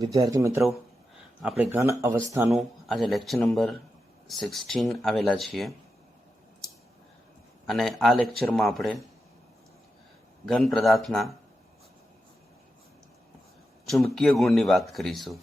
વિદ્યાર્થી મિત્રો, આપણે ઘન અવસ્થાનું આજે લેક્ચર નંબર 16 આવેલા છીએ અને આ લેક્ચરમાં આપણે ઘન પદાર્થના ચુંબકીય ગુણની વાત કરીશું.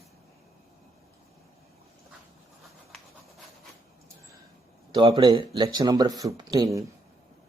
તો આપણે લેક્ચર નંબર 15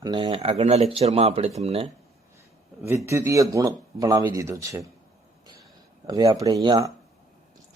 અને આગળના લેક્ચરમાં આપણે તમને વિદ્યુતીય ગુણ ભણાવી દીધો છે. હવે આપણે અહીંયા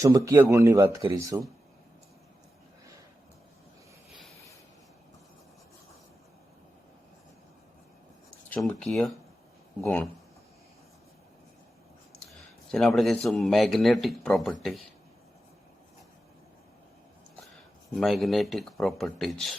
ચુંબકીય ગુણની વાત કરીશું. ચુંબકીય ગુણ જેને આપણે કહીશું મેગ્નેટિક પ્રોપર્ટી. Magnetic properties.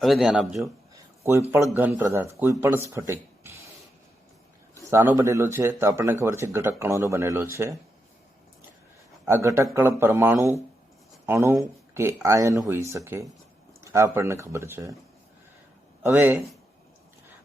હવે ધ્યાન આપજો, કોઈ પણ ઘન પદાર્થ, કોઈ પણ સ્ફટિક શાનો બનેલો છે? તો આપણને ખબર છે ઘટક કણોનો બનેલો છે. આ ઘટક કણ પરમાણુ, અણુ કે આયન હોઈ શકે, આ આપણને ખબર છે. હવે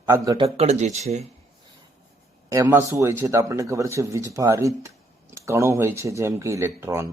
આ ઘટક કણ જે છે એમાં શું હોય છે? તો આપણને ખબર છે વીજભારિત કણો હોય છે, જેમ કે ઇલેક્ટ્રોન.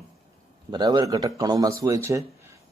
બરાબર, ઘટક કણોમાં શું હોય છે?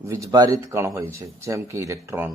વીજભારિત કણ હોય છે, જેમ કે ઇલેક્ટ્રોન.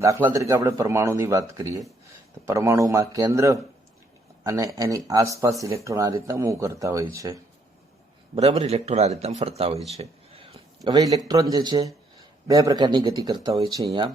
દાખલા તરીકે આપણે પરમાણુની વાત કરીએ તો પરમાણુમાં કેન્દ્ર અને એની આસપાસ ઇલેક્ટ્રોન આ રીતના મૂવ કરતા હોય છે. બરાબર, ઇલેક્ટ્રોન આ રીતના ફરતા હોય છે. હવે ઇલેક્ટ્રોન જે છે બે પ્રકારની ગતિ કરતા હોય છે અહીંયા.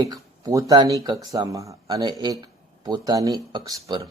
એક પોતાની કક્ષામાં અને એક પોતાની અક્ષ પર.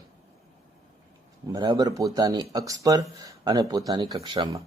બરાબર, પોતાની અક્ષ પર અને પોતાની કક્ષામાં.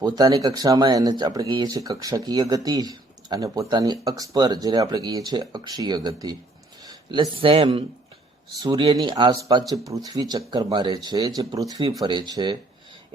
પોતાની કક્ષામાં એને આપણે કહીએ છીએ કક્ષકીય ગતિ અને પોતાની અક્ષ પર જેને આપણે કહીએ છીએ અક્ષીય ગતિ. એટલે સેમ સૂર્યની આસપાસ જે પૃથ્વી ચક્કર મારે છે, જે પૃથ્વી ફરે છે,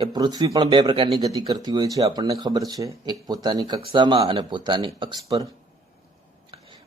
એ પૃથ્વી પણ બે પ્રકારની ગતિ કરતી હોય છે, આપણને ખબર છે. એક પોતાની કક્ષામાં અને પોતાની અક્ષ પર.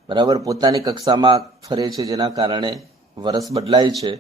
બરાબર, પોતાની કક્ષામાં ફરે છે જેના કારણે વર્ષ બદલાય છે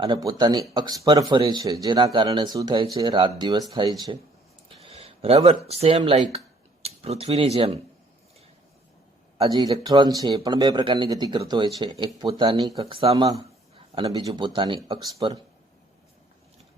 અને પોતાની અક્ષ પર ફરે છે જેના કારણે શું થાય છે? રાત દિવસ થાય છે. બરાબર, સેમ લાઈક પૃથ્વીની જેમ આ જે ઇલેક્ટ્રોન છે એ પણ બે પ્રકારની ગતિ કરતો હોય છે. એક પોતાની કક્ષામાં અને બીજું પોતાની અક્ષ પર.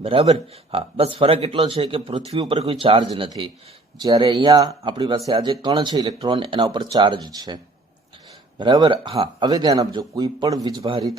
બરાબર, હા, બસ ફરક એટલો છે કે પૃથ્વી ઉપર કોઈ ચાર્જ નથી, જ્યારે અહીંયા આપણી પાસે આ જે કણ છે ઇલેક્ટ્રોન, એના ઉપર ચાર્જ છે. બરાબર, હા. હવે ધ્યાન આપજો, કોઈ પણ વીજભારિત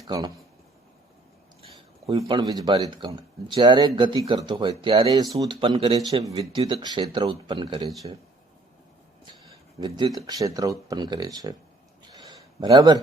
કણ જ્યારે ગતિ કરતો હોય ત્યારે શું ઉત્પન્ન કરે છે? વિદ્યુત ક્ષેત્ર ઉત્પન્ન કરે છે. વિદ્યુત ક્ષેત્ર ઉત્પન્ન કરે છે. બરાબર,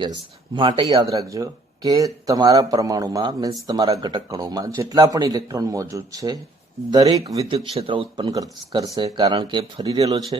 યસ. માટે યાદ રાખજો કે તમારા પરમાણુમાં, મીન્સ તમારા ઘટક કણોમાં જેટલા પણ ઇલેક્ટ્રોન મોજૂદ છે દરેક વિદ્યુત ક્ષેત્ર ઉત્પન્ન કરશે, કારણ કે ફરી રહેલો છે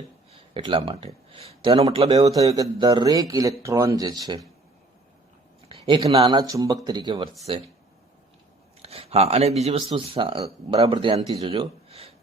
એટલા માટે. તેનો મતલબ એવો થયો કે દરેક ઇલેક્ટ્રોન જે છે એક નાના ચુંબક તરીકે વર્તશે. હા, અને બીજી વસ્તુ બરાબર ધ્યાનથી જોજો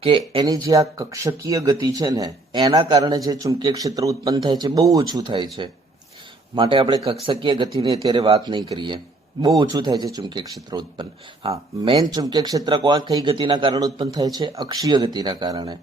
કે એની જે આ કક્ષકીય ગતિ છે ને એના કારણે જે ચુંબકીય ક્ષેત્ર ઉત્પન્ન થાય છે બહુ ઓછું થાય છે. માટે આપણે કક્ષકીય ગતિની અત્યારે વાત નહીં કરીએ. બહુ ઓછું થાય છે ચુંબકીય ક્ષેત્ર ઉત્પન્ન. હા, મેન ચુંબકીય ક્ષેત્ર કઈ ગતિના કારણે ઉત્પન્ન થાય છે? અક્ષીય ગતિના કારણે.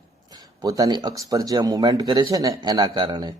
પોતાની અક્ષ પર જે મુવમેન્ટ કરે છે ને એના કારણે.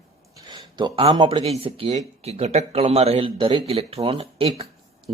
તો આમ આપણે કહી શકીએ કે ઘટક કણમાં રહેલ દરેક ઇલેક્ટ્રોન એક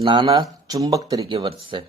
નાના ચુંબક તરીકે વર્તશે.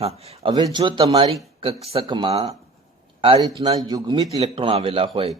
હા, હવે જો તમારી કક્ષકમાં આ રીતના યુગ્મિત ઇલેક્ટ્રોન આવેલા હોય,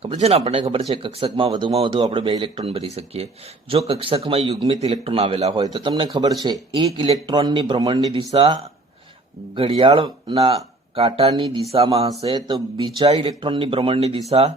ખબર છે ને, આપણને ખબર છે કક્ષકમાં વધુમાં વધુ આપણે 2 ઇલેક્ટ્રોન ભરી શકીએ. જો કક્ષકમાં યુગ્મિત ઇલેક્ટ્રોન આવેલા હોય તો તમને ખબર છે એક ઇલેક્ટ્રોનની ભ્રમણની દિશા ઘડિયાળના કાંટાની દિશામાં હશે, તો બીજા ઇલેક્ટ્રોનની ભ્રમણની દિશા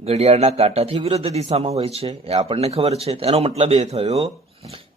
ઘડિયાળના કાંટાથી વિરુદ્ધ દિશામાં હોય છે, એ આપણને ખબર છે. તેનો મતલબ એ થયો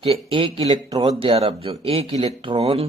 કે એક ઇલેક્ટ્રોન, ધ્યાન આપજો, એક ઇલેક્ટ્રોન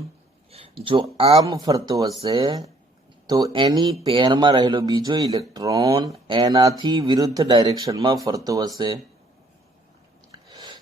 જો આમ ફરતો હશે તો એની પેરમાં રહેલો બીજો ઇલેક્ટ્રોન એનાથી વિરુદ્ધ ડાયરેક્શનમાં ફરતો હશે.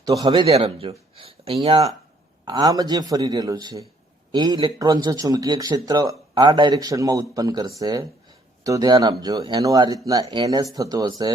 તો હવે ધ્યાન આપજો, અહીંયા આમ જે ફરી રહેલો છે એ ઇલેક્ટ્રોન જો ચુંબકીય ક્ષેત્ર આ ડાયરેક્શનમાં ઉત્પન્ન કરશે તો ધ્યાન આપજો એનો આ રીતના NS થતો હશે,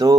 તો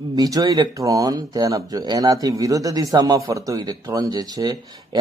બીજો ઇલેક્ટ્રોન, ધ્યાન આપજો, એનાથી વિરુદ્ધ દિશામાં ફરતો ઇલેક્ટ્રોન જે છે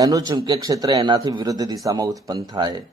એનું ચુંબકીય ક્ષેત્ર એનાથી વિરુદ્ધ દિશામાં ઉત્પન્ન થાય.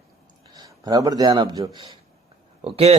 બરાબર, ધ્યાન આપજો. ઓકે,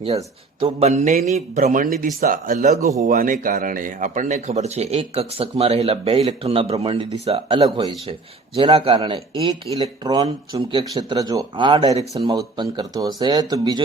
યસ, તો બંનેની ભ્રમણની દિશા અલગ હોવાને કારણે આપણને ખબર છે એક કક્ષકમાં રહેલા બે ઇલેક્ટ્રોનના ભ્રમણની દિશા અલગ હોય છે, જેના કારણે એક ઇલેક્ટ્રોન ચુંબકીય ક્ષેત્ર જો આ ડાયરેક્શનમાં ઉત્પન્ન કરતો હશે તો બીજો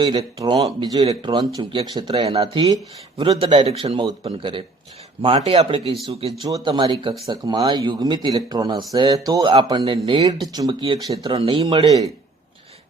ઇલેક્ટ્રોન ચુંબકીય ક્ષેત્ર એનાથી વિરુદ્ધ ડાયરેક્શનમાં ઉત્પન્ન કરે. માટે આપણે કહીશું કે જો તમારી કક્ષકમાં યુગ્મિત ઇલેક્ટ્રોન હશે તો આપણને નેટ ચુંબકીય ક્ષેત્ર નહીં મળે.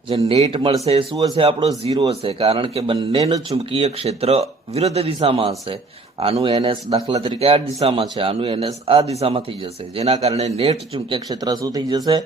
જે નેટ મળશે એ શું હશે? આપણો ઝીરો હશે, કારણ કે બંનેનું ચુંબકીય ક્ષેત્ર વિરુદ્ધ દિશામાં હશે. આનું એનએસ દાખલા તરીકે આ દિશામાં છે, આનું એનએસ આ દિશામાં થઈ જશે, જેના કારણે નેટ ચુંબકીય ક્ષેત્ર શું થઈ જશે?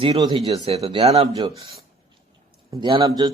ઝીરો થઈ જશે. તો ધ્યાન આપજો,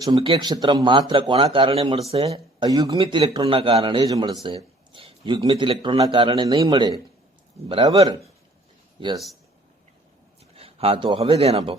ચુંબકીય ક્ષેત્ર માત્ર કોના કારણે મળશે? અયુગ્મિત ઇલેક્ટ્રોનના કારણે જ મળશે, યુગ્મિત ઇલેક્ટ્રોનના કારણે નહીં મળે. બરાબર? યસ. હા, તો હવે ધ્યાન આપો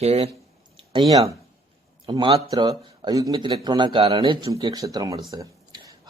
કે અહીંયા માત્ર અયુગ્મિત ઇલેક્ટ્રોનના કારણે જ ચુંબકીય ક્ષેત્ર મળશે.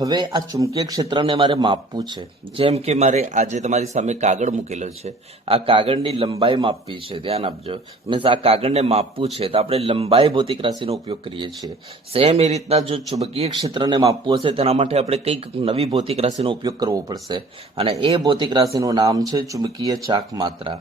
હવે આ ચુંબકીય ક્ષેત્રને મારે માપવું છે. જેમ કે મારે આજે તમારી સામે કાગળ મૂકેલો છે, આ કાગળની લંબાઈ માપવી છે. ધ્યાન આપજો, મીન્સ આ કાગળને માપવું છે તો આપણે લંબાઈ ભૌતિક રાશિનો ઉપયોગ કરીએ છીએ. સેમ એ રીતના જો ચુંબકીય ક્ષેત્રને માપવું હશે તેના માટે આપણે કંઈક નવી ભૌતિક રાશિનો ઉપયોગ કરવો પડશે, અને એ ભૌતિક રાશિનું નામ છે ચુંબકીય ચાક માત્રા.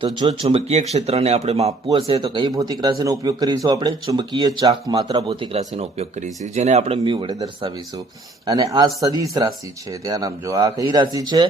તો જો ચુંબકીય ક્ષેત્રને આપણે માપવું હશે તો કઈ ભૌતિક રાશિનો ઉપયોગ કરીશું? આપણે ચુંબકીય ચાક માત્રા ભૌતિક રાશિનો ઉપયોગ કરીશું, જેને આપણે મ્યુ વડે દર્શાવીશું. અને આ સદિશ રાશિ છે. ધ્યાન આપજો, આ કઈ રાશિ છે?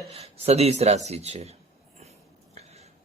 સદિશ રાશિ છે.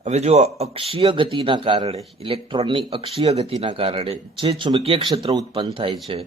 હવે જો અક્ષીય ગતિના કારણે, ઇલેક્ટ્રોનની અક્ષીય ગતિના કારણે જે ચુંબકીય ક્ષેત્ર ઉત્પન્ન થાય છે,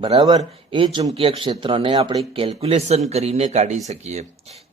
બરાબર, એ ચુંબકીય ક્ષેત્રને આપણે કેલ્ક્યુલેશન કરીને કાઢી શકીએ.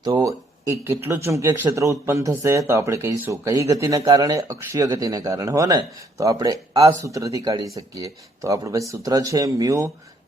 તો એ કેટલું ચુંબકીય ક્ષેત્ર ઉત્પન્ન થશે? તો આપણે કહીશું કઈ ગતિને કારણે? અક્ષીય ગતિને કારણે, હો ને? તો આપણે આ સૂત્રથી કાઢી શકીએ. તો આપણું ભાઈ સૂત્ર છે mu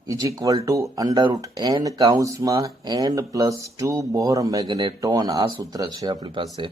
is equal to √n કૌંસમાં n+2 બોર મેગ્નેટોન. આ સૂત્ર છે આપણી પાસે,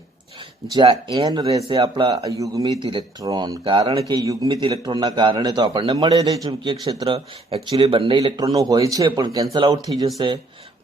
જ્યાં n રહેશે આપણા અયુગ્મિત ઇલેક્ટ્રોન, કારણ કે યુગ્મિત ઇલેક્ટ્રોનના કારણે તો આપણને મળે નહીં ચુંબકીય ક્ષેત્ર. એકચ્યુઅલી બંને ઇલેક્ટ્રોનો હોય છે પણ કેન્સલ આઉટ થઈ જશે.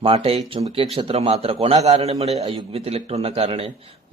માટે ચુંબકીય ક્ષેત્ર માત્ર કોના કારણે મળે? અયુગ્મિત ઇલેક્ટ્રોનના કારણે.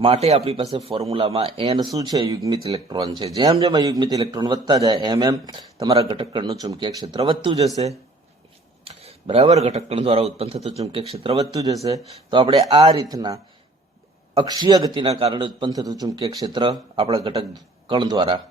માટે આપણી પાસે ફોર્મ્યુલામાં n શું છે? યુગ્મિત ઇલેક્ટ્રોન છે. જેમ જેમ અયુગ્મિત ઇલેક્ટ્રોન વધતા જાય એમ એમ તમારા ઘટકકણનું ચુંબકીય ક્ષેત્ર વધતું જશે. બરાબર? ઘટકકણ દ્વારા ઉત્પન્ન થતું ચુંબકીય ક્ષેત્ર વધતું જશે. તો આપણે આ રીતના અક્ષીય ગતિના કારણે ઉત્પન્ન થતું ચુંબકીય ક્ષેત્ર આપણા ઘટક કણ દ્વારા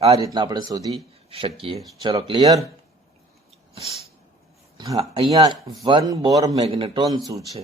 આ રીતના આપણે શોધી શકીએ. ચલો, ક્લિયર? હા, અહીંયા 1 બોર મેગ્નેટોન શું છે?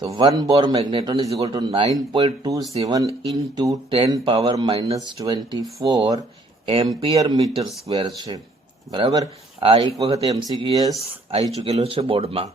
તો 1 Bohr magneton is equal to 9.27 into 10⁻⁻24 ampere metre square છે. બરાબર? આ એક વખત MCQS આવી ચૂકેલો છે બોર્ડમાં.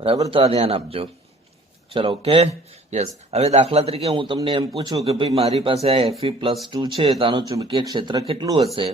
બરાબર? તો આ ધ્યાન આપજો. ચલો, ઓકે? યસ. હવે દાખલા તરીકે હું તમને એમ પૂછું કે ભાઈ મારી પાસે આ Fe+2 છે તો આનું ચુંબકીય ક્ષેત્ર કેટલું હશે?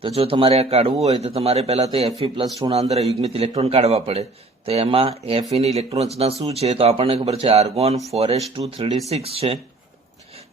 તો જો તમારે આ કાઢવું હોય તો તમારે પહેલા તો Fe+2 ના અંદર યુગ્મિત ઇલેક્ટ્રોન કાઢવા પડે. તો એમાં Fe ની ઇલેક્ટ્રોન રચના શું છે? તો આપણને ખબર છે આર્ગોન 4s2 3d6 છે.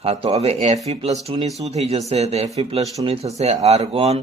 હા, તો હવે Fe+2 ની શું થઈ જશે? તો Fe+2 ની થશે આર્ગોન.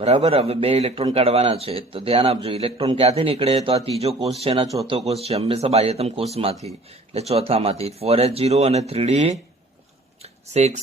બરાબર? હવે બે ઇલેક્ટ્રોન કાઢવાના છે તો ધ્યાન આપજો, ઇલેક્ટ્રોન ક્યાંથી નીકળે? તો આ ત્રીજો કોષ છે એના ચોથો કોષ છે, હંમેશા બાહ્યતમ કોષમાંથી, એટલે ચોથામાંથી. 4s0 અને 3d6.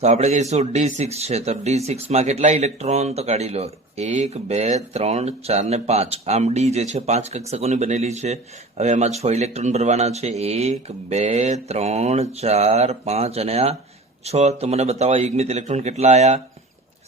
તો આપણે કહીશું D6 છે. તો D6 માં કેટલા ઇલેક્ટ્રોન? તો કાઢી લો 1 2 3 4 ને 5. આમ ડી જે છે 5 કક્ષકોની બનેલી છે. હવે એમાં 6 ઇલેક્ટ્રોન ભરવાના છે. 1 2 3 4 5 અને આ 6. તો મને બતાવો યુગ્મિત ઇલેક્ટ્રોન કેટલા આયા?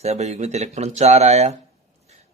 સાહેબ, યુગ્મિત ઇલેક્ટ્રોન 4 આયા.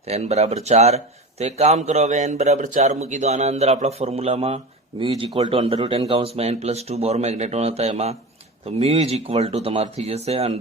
તો n બરાબર 4. તો એક કામ કરો, હવે n બરાબર 4 મૂકી દો આના અંદર આપણા ફોર્મ્યુલામાં. Mu is equal to √n કૌંસમાં n+2 બોર મેગ્નેટોન હતા એમાં. તો મ્યુ ઇઝ ઇક્વલ ટુ તમારે થઈ જશે √n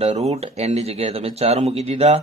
ની જગ્યાએ તમે 4 મૂકી દીધા.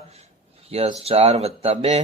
યસ, 4 + 2,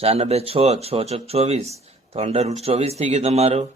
4 ને 2 6, 6 ચોક 24. તો √24 થઈ ગયું તમારું.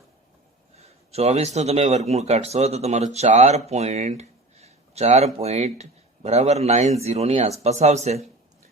24 નું તમે વર્ગમૂળ કાઢશો તો તમારું 4.90 ની આસપાસ આવશે.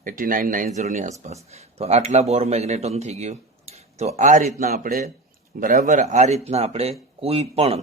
8990 ની આસપાસ. તો આટલા બોર મેગ્નેટોન થઈ ગયું. તો આ રીતના આપણે, બરાબર, આ રીતના આપણે કોઈ પણ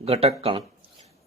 ઘટક કણ,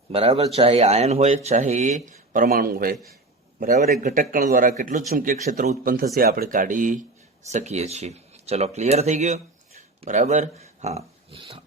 બરાબર, ચાહે આયન હોય ચાહે એ પરમાણુ હોય, બરાબર, એ ઘટક કણ દ્વારા કેટલું ચુંબકીય ક્ષેત્ર ઉત્પન્ન થશે આપણે કાઢી શકીએ છીએ. ચલો, ક્લિયર થઈ ગયું? બરાબર? હા,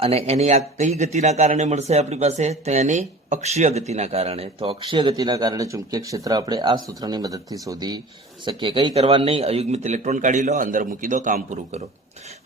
અને એની આ કઈ ગતિના કારણે મળશે આપણી પાસે? તો એની અક્ષીય ગતિના કારણે. તો અક્ષીય ગતિના કારણે ચુંબકીય ક્ષેત્ર આપણે આ સૂત્રની મદદથી શોધી શકીએ. કઈ કરવાનું નહીં, અયુગ્મિત ઇલેક્ટ્રોન કાઢી લો, અંદર મૂકી દો, કામ પૂરું કરો.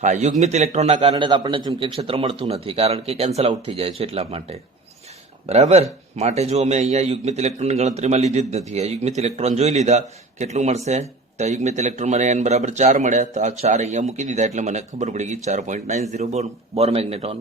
હા, યુગ્મિત ઇલેક્ટ્રોનના કારણે તો આપણને ચુંબકીય ક્ષેત્ર મળતું નથી, કારણ કે કેન્સલ આઉટ થઈ જાય છે એટલા માટે. બરાબર. માટે જો અમે અહીંયા યુગ્મિત ઇલેક્ટ્રોનની ગણતરીમાં લીધી જ નથી. અયુગ્મિત ઇલેક્ટ્રોન જોઈ લીધા, કેટલું મળશે? તો અયુગ્મિત ઇલેક્ટ્રોન મને n બરાબર 4 મળ્યા. તો આ 4 અહીંયા મૂકી દીધા એટલે મને ખબર પડી ગઈ 4.90 બોર મેગ્નેટોન.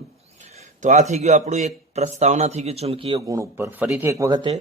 તો આ થઈ ગયું આપણું એક પ્રસ્તાવના થઈ ગયું ચુંબકીય ગુણ ઉપર. ફરીથી એક વખતે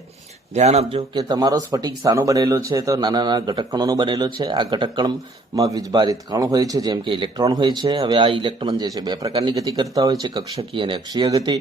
ધ્યાન આપજો કે તમારો સ્ફટિક શાનો બનેલો છે? તો નાના નાના ઘટક કણોનો બનેલો છે. આ ઘટક કણમાં વીજભારિત કણ હોય છે, જેમ કે ઇલેક્ટ્રોન હોય છે. હવે આ ઇલેક્ટ્રોન જે છે બે પ્રકારની ગતિ કરતા હોય છે, કક્ષકીય અને અક્ષીય ગતિ.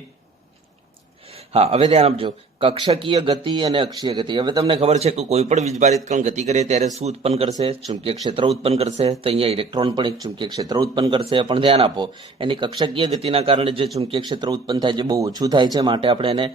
હા, હવે ધ્યાન આપજો, કક્ષકીય ગતિ અને અક્ષીય ગતિ. હવે તમને ખબર છે કે કોઈ પણ વીજભારિત કણ ગતિ કરે ત્યારે શું ઉત્પન્ન કરશે? ચુંબકીય ક્ષેત્ર ઉત્પન્ન કરશે. તો અહીંયા ઇલેક્ટ્રોન પણ એક ચુંબકીય ક્ષેત્ર ઉત્પન્ન કરશે. પણ ધ્યાન આપો, એની કક્ષકીય ગતિના કારણે જે ચુંબકીય ક્ષેત્ર ઉત્પન્ન થાય છે બહુ ઓછું થાય છે, માટે આપણે એને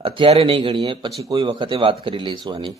અત્યારે નહીં ગણીએ, પછી કોઈ વખતે વાત કરી લઈશું આની.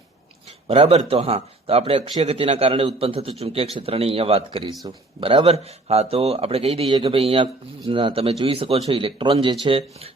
બરાબર. તો હા, તો આપણે અક્ષીય ગતિના કારણે ઉત્પન્ન થતું ચુંબકીય ક્ષેત્રની અહીંયા વાત કરીશું. બરાબર. હા, તો આપણે કહી દઈએ કે ભાઈ અહીંયા તમે જોઈ શકો છો ઇલેક્ટ્રોન જે છે,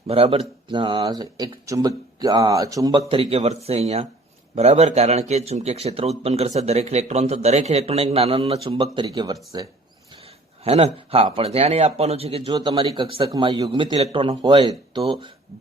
બરાબર, એક ચુંબક તરીકે વર્તશે અહીંયા. બરાબર, કારણ કે ચુંબકીય ક્ષેત્ર ઉત્પન્ન કરશે દરેક ઇલેક્ટ્રોન, તો દરેક ઇલેક્ટ્રોન એક નાના નાના ચુંબક તરીકે વર્તશે, હે ને? હા, પણ ધ્યાન એ આપવાનું છે કે જો તમારી કક્ષકમાં યુગ્મિત ઇલેક્ટ્રોન હોય તો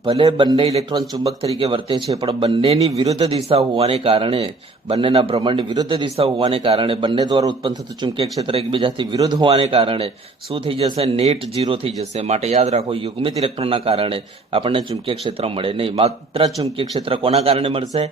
ભલે બંને ઇલેક્ટ્રોન ચુંબક તરીકે વર્તે છે, પણ બંનેની વિરુદ્ધ દિશા હોવાને કારણે, બંનેના ભ્રમણની વિરુદ્ધ દિશા હોવાને કારણે, બંને દ્વારા ઉત્પન્ન થતું ચુંબકીય ક્ષેત્ર એકબીજાથી વિરુદ્ધ હોવાને કારણે શું થઈ જશે? નેટ 0 થઈ જશે. માટે યાદ રાખો, યુગ્મિત ઇલેક્ટ્રોનના કારણે આપણને ચુંબકીય ક્ષેત્ર મળે નહીં. માત્ર ચુંબકીય ક્ષેત્ર કોના કારણે મળશે?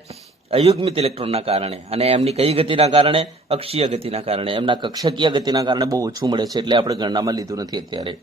અયુગ્મિત ઇલેક્ટ્રોનના કારણે. અને એમની કઈ ગતિના કારણે? અક્ષીય ગતિના કારણે. એમના કક્ષકીય ગતિના કારણે બહુ ઓછું મળે છે, એટલે આપણે ગણનામાં લીધું નથી અત્યારે.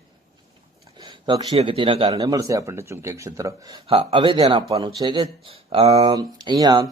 તો અક્ષીય ગતિના કારણે મળશે આપણને ચુંબકીય ક્ષેત્ર. હા, હવે ધ્યાન આપવાનું છે કે અહીંયા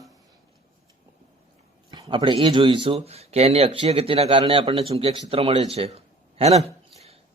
આપણે એ જોઈશું કે એની અક્ષીય ગતિના કારણે આપણને ચુંબકીય ક્ષેત્ર મળે છે, હે ને?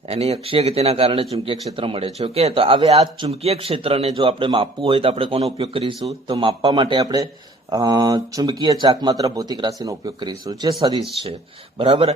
એની અક્ષીય ગતિના કારણે ચુંબકીય ક્ષેત્ર મળે છે. ઓકે, તો હવે આ ચુંબકીય ક્ષેત્રને જો આપણે માપવું હોય તો આપણે કોનો ઉપયોગ કરીશું? તો માપવા માટે આપણે ચુંબકીય ચાકમાત્ર ભૌતિક રાશિનો ઉપયોગ કરીશું, જે સદિશ છે. બરાબર,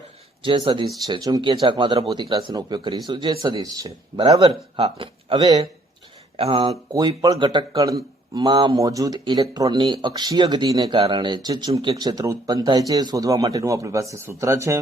જે સદિશ છે. ચુંબકીય ચાકમાત્ર ભૌતિક રાશિનો ઉપયોગ કરીશું, જે સદિશ છે. બરાબર. હા, હવે કોઈ પણ ઘટક કણમાં મોજૂદ ઇલેક્ટ્રોનની અક્ષીય ગતિને કારણે જે ચુંબકીય ક્ષેત્ર ઉત્પન્ન થાય છે એ શોધવા માટેનું આપણી પાસે સૂત્ર છે,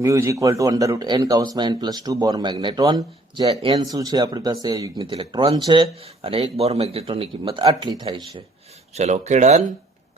mu is equal two √n(n+2) બોર મેગ્નેટોન. જે n શું છે આપણી પાસે? યુગ્મિત ઇલેક્ટ્રોન છે, અને એક બોર મેગ્નેટોનની કિંમત આટલી થાય છે. ચલો, ઓકે, ડન.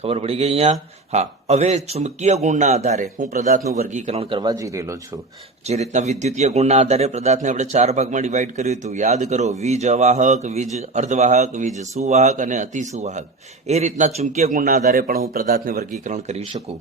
ખબર પડી ગઈ અહીંયા? હા, હવે ચુંબકીય ગુણના આધારે હું પદાર્થનું વર્ગીકરણ કરવા જઈ રહેલો છું. જે રીતના વિદ્યુતીય ગુણના આધારે પદાર્થને આપણે 4 ભાગમાં ડિવાઈડ કર્યું હતું, યાદ કરો, વીજ અવાહક, વીજ અર્ધવાહક, વીજ સુવાહક અને અતિ સુવાહક. એ રીતના ચુંબકીય ગુણના આધારે પણ હું પદાર્થને વર્ગીકરણ કરી શકું.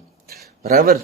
બરાબર.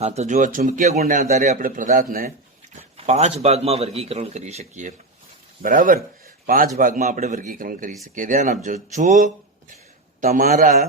હા, તો જો ચુંબકીય ગુણના આધારે આપણે પદાર્થને 5 ભાગમાં વર્ગીકરણ કરી શકીએ. બરાબર, 5 ભાગમાં આપણે વર્ગીકરણ કરી શકીએ. ધ્યાન આપજો, જો તમારા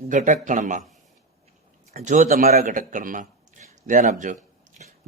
ઘટક કણમાં ધ્યાન આપજો,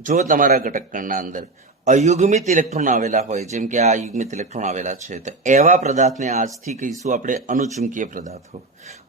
જો તમારા ઘટક કણના અંદર અયુગ્મિત ઇલેક્ટ્રોન આવેલા હોય, જેમ કે આ યુગ્મિત ઇલેક્ટ્રોન આવેલા છે, તો એવા પદાર્થને આજથી કહીશું આપણે અનુચુંબકીય પદાર્થો.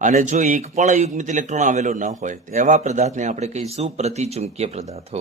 અને જો એક પણ અયુગ્મિત ઇલેક્ટ્રોન આવેલો ન હોય તો એવા પદાર્થને આપણે કહીશું પ્રતિચુંબકીય પદાર્થો.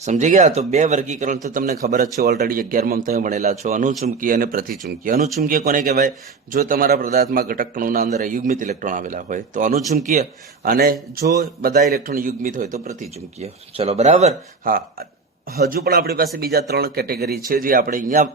સમજી ગયા? તો બે વર્ગીકરણ તો તમને ખબર જ છે, ઓલરેડી 11માં તમે ભણેલા છો, અનુચુંબકીય અને પ્રતિચુંબકીય. અનુચુંબકીય કોને કહેવાય? જો તમારા પદાર્થમાં ઘટક કણોના અંદર યુગ્મિત ઇલેક્ટ્રોન આવેલા હોય તો અનુચુંબકીય, અને જો બધા ઇલેક્ટ્રોન યુગ્મિત હોય તો પ્રતિચુંબકીય. ચલો, બરાબર. હા, હજુ પણ આપણી પાસે બીજા 3 કેટેગરી છે જે આપણે અહીંયા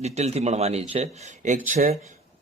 ડિટેલથી મળવાની છે. એક છે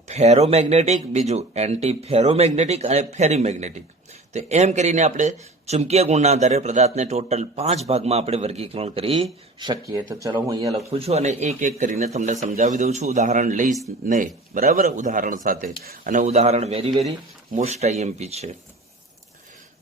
ફેરોમેગ્નેટિક, બીજું એન્ટી ફેરોમેગ્નેટિક અને ફેરીમેગ્નેટિક. તો એમ કરીને આપણે ચુંબકીય ગુણના આધારે પદાર્થને ટોટલ 5 ભાગમાં આપણે વર્ગીકરણ કરી શકીએ. તો ચલો, હું અહીંયા લખું છું અને એક એક કરીને તમને સમજાવી દઉં છું, ઉદાહરણ લઈશ ને. બરાબર, ઉદાહરણ સાથે. અને ઉદાહરણ વેરી વેરી મોસ્ટ આઈએમપી છે.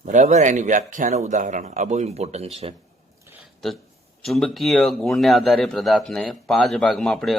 બરાબર, એની વ્યાખ્યા અને ઉદાહરણ આ બહુ ઇમ્પોર્ટન્ટ છે. તો ચુંબકીય ગુણને આધારે પદાર્થને 5 ભાગમાં આપણે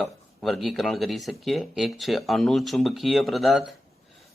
વર્ગીકરણ કરી શકીએ. એક છે અનુચુંબકીય પદાર્થ,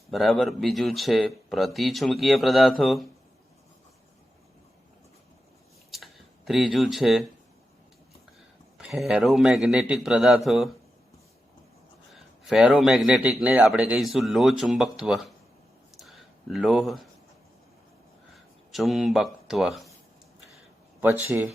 બરાબર, બીજું છે પ્રતિચુંબકીય પદાર્થો, ત્રીજું છે ફેરોમેગ્નેટિક પદાર્થો. ફેરોમેગ્નેટિકને આપણે કહીશું લોહ ચુંબકત્વ. પછી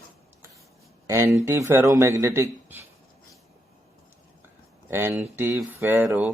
એન્ટી ફેરોમેગ્નેટિક એન્ટી ફેરો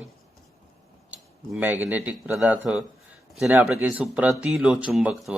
મેગ્નેટિક પદાર્થો, જેને આપણે કહીશું પ્રતિલોહ ચુંબકત્વ,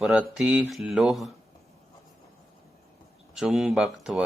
પ્રતિલોહ ચુંબકત્વ.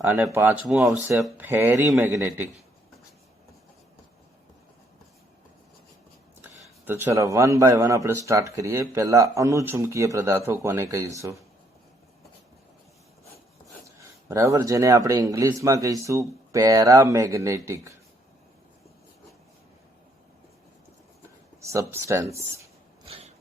અને પાંચમું આવશે ફેરી મેગ્નેટિક. તો ચલો વન બાય વન આપણે સ્ટાર્ટ કરીએ. પહેલા અનુચુંબકીય પદાર્થો કોને કહીશું? બરાબર, જેને આપણે ઇંગ્લિશમાં કહીશું પેરામેગ્નેટિક સબસ્ટન્સ.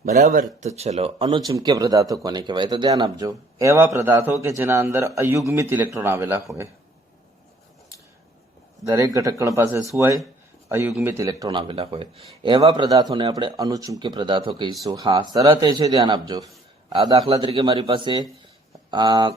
બરાબર, તો ચલો અનુચુંબકીય પદાર્થો કોને કહેવાય? તો ધ્યાન આપજો. એવા પદાર્થો કે જેના અંદર અયુગ્મિત ઇલેક્ટ્રોન આવેલા હોય. દરેક ઘટકકણ પાસે શું હોય? અયુગ્મિત ઇલેક્ટ્રોન આવેલા હોય. એવા પદાર્થોને આપણે અનુચુંબકીય પદાર્થો કહીશું. હા, શરત એ છે, ધ્યાન આપજો. આ દાખલા તરીકે મારી પાસે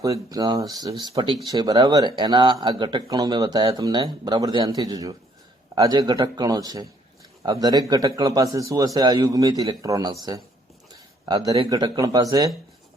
કોઈ સ્ફટિક છે, બરાબર, એના આ ઘટક કણો મેં બતાવ્યા તમને, બરાબર, ધ્યાનથી જોજો. આ જે ઘટક કણો છે, આ દરેક ઘટક કણ પાસે શું હશે? અયુગ્મિત ઇલેક્ટ્રોન હશે. આ દરેક ઘટક કણ પાસે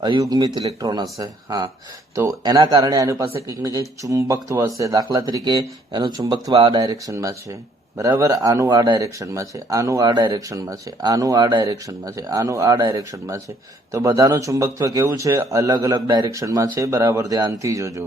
અયુગ્મિત ઇલેક્ટ્રોન હશે. હા, તો એના કારણે આની પાસે કંઈક ને કંઈક ચુંબકત્વ હશે. દાખલા તરીકે એનું ચુંબકત્વ આ ડાયરેક્શનમાં છે, બરાબર, આનું આ ડાયરેક્શનમાં છે, આનું આ ડાયરેક્શનમાં છે, આનું આ ડાયરેક્શનમાં છે, આનું આ ડાયરેક્શનમાં છે. તો બધાનું ચુંબકત્વ કેવું છે? અલગ અલગ ડાયરેક્શનમાં છે. બરાબર, ધ્યાનથી જોજો.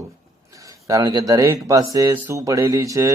કારણ કે દરેક પાસે શું પડેલી છે?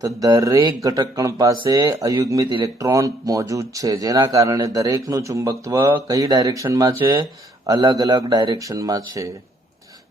તો દરેક ઘટક કણ પાસે અયુગ્મિત ઇલેક્ટ્રોન મોજૂદ છે, જેના કારણે દરેકનું ચુંબકત્વ કઈ ડાયરેક્શનમાં છે? અલગ અલગ ડાયરેક્શનમાં છે.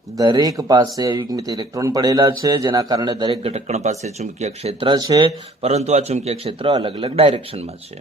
દરેક પાસે અયુગ્મિત ઇલેક્ટ્રોન પડેલા છે, જેના કારણે દરેક ઘટકકણ પાસે ચુંબકીય ક્ષેત્ર છે, પરંતુ આ ચુંબકીય ક્ષેત્ર અલગ અલગ ડાયરેક્શનમાં છે.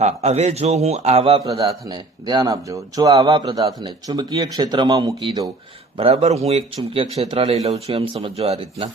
હા, હવે જો હું આવા પદાર્થને, ધ્યાન આપજો, જો આવા પદાર્થને ચુંબકીય ક્ષેત્રમાં મૂકી દઉં, બરાબર, હું એક ચુંબકીય ક્ષેત્ર લઈ લઉં છું, એમ સમજો. આ રીતના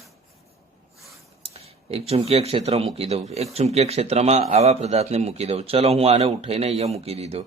એક ચુંબકીય ક્ષેત્ર મૂકી દઉં. એક ચુંબકીય ક્ષેત્રમાં આવા પદાર્થને મૂકી દઉં. ચલો, હું આને ઉઠાઈને અહીંયા મૂકી દીધો.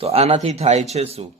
તો આનાથી થાય છે શું?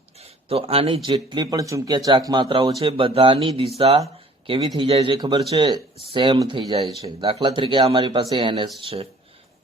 તો આની જેટલી પણ ચુંબકીય ચાક માત્રાઓ છે, બધાની દિશા કેવી થઈ જાય છે ખબર છે? સેમ થઈ જાય છે. દાખલા તરીકે આ મારી પાસે NS છે,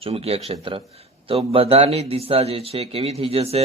ચુંબકીય ક્ષેત્ર. તો બધાની દિશા જે છે કેવી થઈ જશે?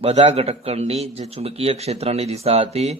બધા ઘટકકણની જે ચુંબકીય ક્ષેત્રની દિશા હતી,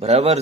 બરાબર,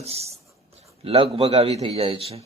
લગભગ આવી થઈ જાય છે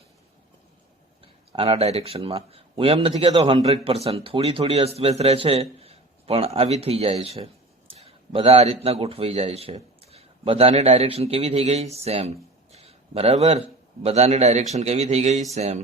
આના ડાયરેક્શનમાં. હું એમ નથી કહેતો 100%, થોડી થોડી અસ્તવ્યસ્ત રહે છે, પણ આવી થઈ જાય છે. બધા આ રીતના ગોઠવાઈ જાય છે. બધાની ડાયરેક્શન કેવી થઈ ગઈ? સેમ. બરાબર, બધાની ડાયરેક્શન કેવી થઈ ગઈ? સેમ.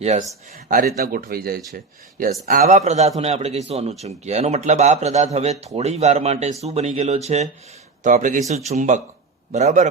યસ, આ રીતના ગોઠવાઈ જાય છે. યસ, આવા પદાર્થોને આપણે કહીશું અનુચુંબકીય. એનો મતલબ આ પદાર્થ હવે થોડી વાર માટે શું બની ગયેલો છે? તો આપણે કહીશું ચુંબક. બરાબર,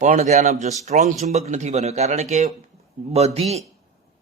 પણ ધ્યાન આપજો, સ્ટ્રોંગ ચુંબક નથી બન્યો, કારણ કે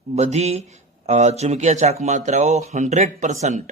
બધી ચુંબકીય ચાક માત્રાઓ 100%,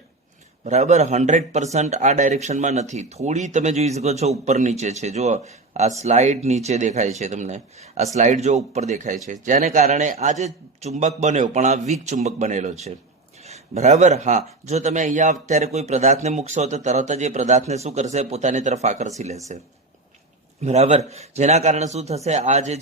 બરાબર, 100% આ ડાયરેક્શનમાં નથી. થોડી તમે જોઈ શકો છો ઉપર નીચે છે. જો આ સ્લાઇડ નીચે દેખાય છે તમને, આ સ્લાઇડ જો ઉપર દેખાય છે, જેને કારણે આ જે ચુંબક બન્યો, પણ આ વીક ચુંબક બનેલો છે. બરાબર. હા, જો તમે અહીંયા અત્યારે કોઈ પદાર્થને મૂકશો તો તરત જ એ પદાર્થને શું કરશે? પોતાની તરફ આકર્ષી લેશે. બરાબર, જેના કારણે શું થશે? આ જે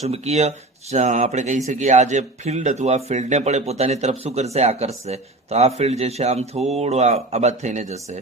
ચુંબકીય આપણે કહી શકીએ આ જે ફિલ્ડ હતું, આ ફિલ્ડને પણ પોતાની તરફ શું કરશે? આકર્ષશે. તો આ ફિલ્ડ જે છે આમ થોડું આબાદ થઈને જશે,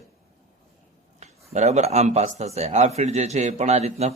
બરાબર, આમ પાસ થશે. આ ફિલ્ડ જે છે એ પણ આ રીતના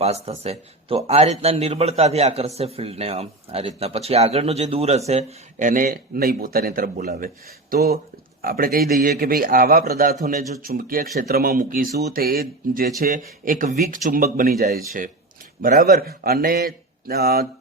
પાસ થશે. તો આ રીતના નિર્બળતાથી આકર્ષશે ફિલ્ડને, આમ આ રીતના. પછી આગળનું જે દૂર હશે એને નહીં પોતાની તરફ બોલાવે. તો આપણે કહી દઈએ કે ભાઈ આવા પદાર્થોને જો ચુંબકીય ક્ષેત્રમાં મૂકીશું તો એ જે છે એક વીક ચુંબક બની જાય છે. બરાબર, અને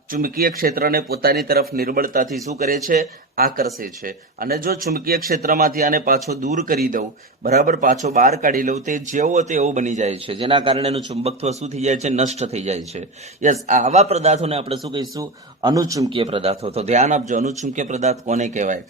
ચુંબકીય ક્ષેત્રને પોતાની તરફ નિર્બળતાથી શું કરે છે? આકર્ષે છે. અને જો ચુંબકીય ક્ષેત્રમાંથી આને પાછો દૂર કરી દઉં, બરાબર, પાછો બહાર કાઢી લઉં, તે જેવો તેવો બની જાય છે, જેના કારણે એનું ચુંબકત્વ શું થઈ જાય છે? નષ્ટ થઈ જાય છે. યસ, આવા પદાર્થોને આપણે શું કહીશું? અનુચુંબકીય પદાર્થો. તો ધ્યાન આપજો, અનુચુંબકીય પદાર્થ કોને કહેવાય?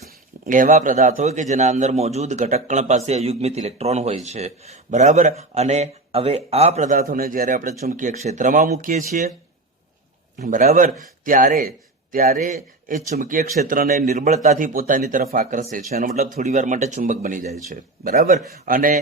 એવા પદાર્થો કે જેના અંદર મોજૂદ ઘટકકણ પાસે અયુગ્મિત ઇલેક્ટ્રોન હોય છે. બરાબર, અને હવે આ પદાર્થોને જ્યારે આપણે ચુંબકીય ક્ષેત્રમાં મૂકીએ છીએ, બરાબર, ત્યારે એ ચુંબકીય ક્ષેત્રને નિર્બળતાથી પોતાની તરફ આકર્ષે છે. એનો મતલબ થોડી વાર માટે ચુંબક બની જાય છે. બરાબર, અને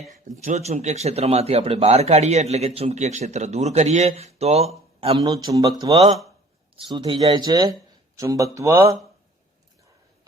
જો ચુંબકીય ક્ષેત્રમાંથી આપણે બહાર કાઢીએ, એટલે કે ચુંબકીય ક્ષેત્ર દૂર કરીએ, તો આમનું ચુંબકત્વ શું થઈ જાય છે? ચુંબકત્વ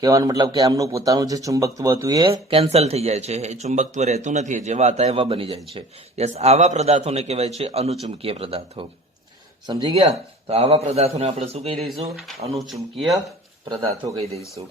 કહેવાનો મતલબ કે આમનું પોતાનું જે ચુંબકત્વ હતું એ કેન્સલ થઈ જાય છે. એ ચુંબકત્વ રહેતું નથી, જેવા હતા એવા બની જાય છે. યસ, આવા પદાર્થોને કહેવાય છે અનુચુંબકીય પદાર્થો. સમજી ગયા? તો આવા પદાર્થોને આપણે શું કહી દઈશું? અનુચુંબકીય પદાર્થો કહી દઈશું.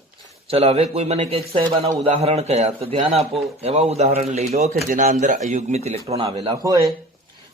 ચલો હવે કોઈ મને કહે સાહેબ આના ઉદાહરણ કયા? તો ધ્યાન આપો, એવા ઉદાહરણ લઈ લો કે જેના અંદર અયુગ્મિત ઇલેક્ટ્રોન આવેલા હોય,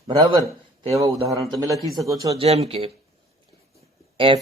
બરાબર? તો એવા ઉદાહરણ તમે લખી શકો છો, જેમ કે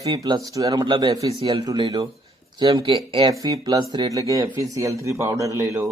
Fe+2, એનો મતલબ FeCl2 લઈ લો. જેમ કે Fe+3 એટલે કે FeCl3 પાવડર લઈ લો.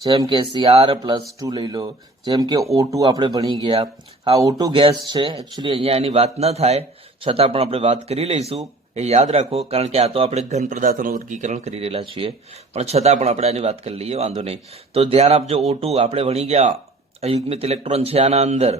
જેમ કે Cr+2 લઈ લો. જેમ કે O2 આપણે ભણી ગયા. આ O2 ગેસ છે, એકચ્યુઅલી અહીંયા એની વાત ન થાય છતાં પણ આપણે વાત કરી લઈશું, એ યાદ રાખો, કારણ કે આ તો આપણે ઘન પદાર્થોનું વર્ગીકરણ કરી રહેલા છીએ, પણ છતાં પણ આપણે આની વાત કરી લઈએ, વાંધો નહીં. તો ધ્યાન આપજો, O2 આપણે ભણી ગયા, અયુગ્મિત ઇલેક્ટ્રોન છે આના અંદર.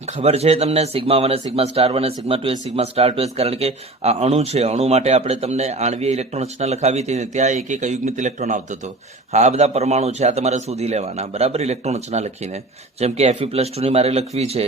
ખબર છે તમને? σ1 σ*1 σ2 σ*2, કારણ કે આ અણુ છે, અણુ માટે આપણે તમને આણ્વીય ઇલેક્ટ્રોન રચના લખાવી હતી ને, ત્યાં એક એક અયુગ્મિત ઇલેક્ટ્રોન આવતો હતો. આ બધા પરમાણુ છે, આ તમારે શોધી લેવાના, બરાબર? ઇલેક્ટ્રોન રચના લખીને, જેમ કે Fe+2 ની મારે લખવી છે,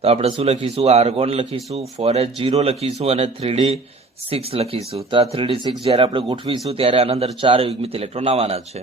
તો આપણે શું લખીશું? આર્ગોન લખીશું, 4H0 લખીશું અને 3D6 લખીશું. તો આ 3D6 જ્યારે આપણે ગોઠવીશું ત્યારે આના અંદર 4 અયુગ્મિત ઇલેક્ટ્રોન આવવાના છે.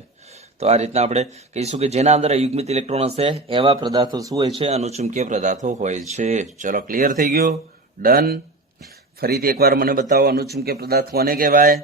તો આ રીતના આપણે કહીશું કે જેના અંદર અયુગ્મિત ઇલેક્ટ્રોન હશે એવા પદાર્થો શું હોય છે? અનુચુંબકીય પદાર્થો હોય છે. ચલો, ક્લિયર થઈ ગયું? ડન. ફરીથી એકવાર મને બતાવો, અનુચુંબકીય પદાર્થ કોને કહેવાય?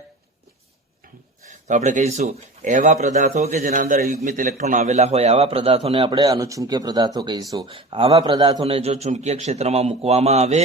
તો આપણે કહીશું એવા પદાર્થો કે જેના અંદર અયુગ્મિત ઇલેક્ટ્રોન આવેલા હોય, આવા પદાર્થોને આપણે અનુચુંબકીય પદાર્થો કહીશું. આવા પદાર્થોને જો ચુંબકીય ક્ષેત્રમાં મૂકવામાં આવે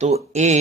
તો એ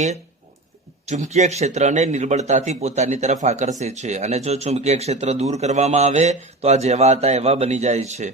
ચુંબકીય ક્ષેત્રને નિર્બળતાથી પોતાની તરફ આકર્ષે છે, અને જો ચુંબકીય ક્ષેત્ર દૂર કરવામાં આવે તો આ જેવા હતા એવા બની જાય છે.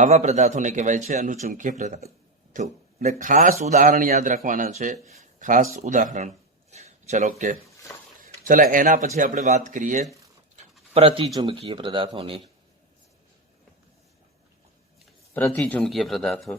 આવા પદાર્થોને કહેવાય છે અનુચુંબકીય પદાર્થો. એટલે ખાસ ઉદાહરણ યાદ રાખવાના છે, ખાસ ઉદાહરણ. ચલો, ઓકે. ચલો, એના પછી આપણે વાત કરીએ પ્રતિચુંબકીય પદાર્થોની. પ્રતિચુંબકીય પદાર્થો,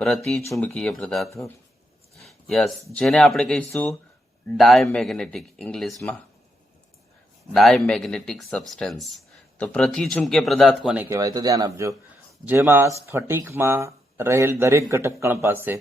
પ્રતિચુંબકીય પદાર્થો, યસ, જેને આપણે કહીશું ડાયમેગ્નેટિક, ઇંગ્લિશમાં ડાયમેગ્નેટિક સબસ્ટેન્સ. તો પ્રતિચુંબકીય પદાર્થ કોને કહેવાય? તો ધ્યાન આપજો, જેમાં સ્ફટિકમાં રહેલ દરેક ઘટક કણ પાસે,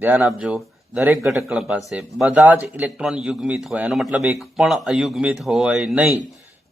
ધ્યાન આપજો, દરેક ઘટક કણ પાસે બધા જ ઇલેક્ટ્રોન યુગ્મિત હોય, એનો મતલબ એક પણ અયુગ્મિત હોય નહીં,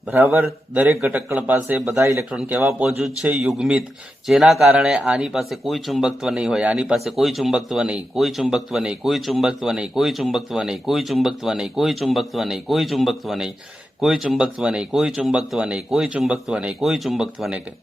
બરાબર? દરેક ઘટક કણ પાસે બધા ઇલેક્ટ્રોન કેવા મોજૂદ છે? યુગ્મિત. જેના કારણે આની પાસે કોઈ ચુંબકત્વ નહીં હોય, આની પાસે કોઈ ચુંબકત્વ નહીં, કોઈ ચુંબકત્વ નહીં, કોઈ ચુંબકત્વ નહીં, કોઈ ચુંબકત્વ નહીં, કોઈ ચુંબકત્વ નહીં, કોઈ ચુંબકત્વ નહીં, કોઈ ચુંબકત્વ નહીં, કોઈ ચુંબકત્વ નહીં, કોઈ ચુંબકત્વ નહીં, કોઈ ચુંબકત્વ નહીં, કોઈ ચુંબકત્વ નહીં.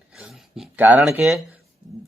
કારણ કે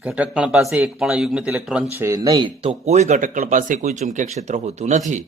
ઘટક કણ પાસે એક પણ અયુગ્મિત ઇલેક્ટ્રોન છે નહીં, તો કોઈ ઘટક કણ પાસે કોઈ ચુંબકીય ક્ષેત્ર હોતું નથી.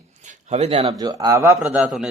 હવે ધ્યાન આપજો, આવા પદાર્થોને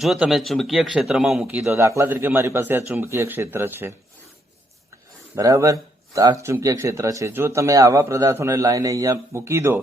જો તમે ચુંબકીય ક્ષેત્રમાં મૂકી દો, દાખલા તરીકે મારી પાસે આ ચુંબકીય ક્ષેત્ર છે, બરાબર? તો આ ચુંબકીય ક્ષેત્ર છે. જો તમે આવા પદાર્થોને લાઈને અહીંયા મૂકી દો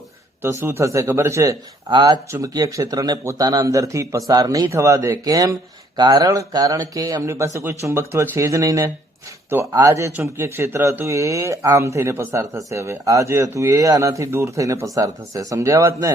તો શું થશે ખબર છે? આ ચુંબકીય ક્ષેત્રને પોતાના અંદરથી પસાર નહીં થવા દે. કેમ? કારણ કે એમની પાસે કોઈ ચુંબકત્વ છે જ નહીં ને. તો આ જે ચુંબકીય ક્ષેત્ર હતું એ આમ થઈને પસાર થશે. હવે આ જે હતું એ આનાથી દૂર થઈને પસાર થશે. સમજ્યા વાત ને?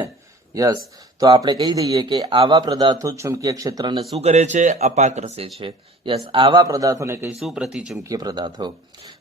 યસ. તો આપણે કહી દઈએ કે આવા પદાર્થો ચુંબકીય ક્ષેત્રને શું કરે છે? અપાકર્ષે છે. યસ, આવા પદાર્થોને કહીશું પ્રતિચુંબકીય પદાર્થો.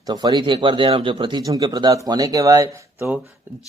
તો ફરીથી એકવાર ધ્યાન આપજો, પ્રતિચુંબકીય પદાર્થ કોને કહેવાય? તો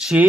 જે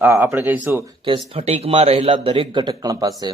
આપણે કહીશું કે સ્ફટિકમાં રહેલા દરેક ઘટક કણ પાસે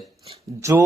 જો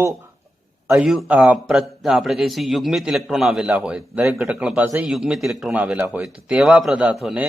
આપણે કહીશું યુગ્મિત ઇલેક્ટ્રોન આવેલા હોય, દરેક ઘટક કણ પાસે યુગ્મિત ઇલેક્ટ્રોન આવેલા હોય, તો તેવા પદાર્થોને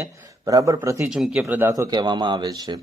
બરાબર પ્રતિચુંબકીય પદાર્થો કહેવામાં આવે છે.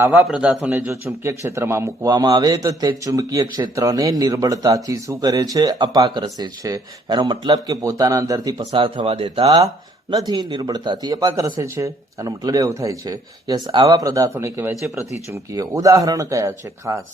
આવા પદાર્થોને જો ચુંબકીય ક્ષેત્રમાં મૂકવામાં આવે તો તે ચુંબકીય ક્ષેત્રને નિર્બળતાથી શું કરે છે? અપાકર્ષે છે. એનો મતલબ કે પોતાના અંદરથી પસાર થવા દેતા નથી, નિર્બળતાથી અપાકર્ષે છે. આનો મતલબ એવું થાય છે. યસ, આવા પદાર્થોને કહેવાય છે પ્રતિચુંબકીય. ઉદાહરણ કયા છે? ખાસ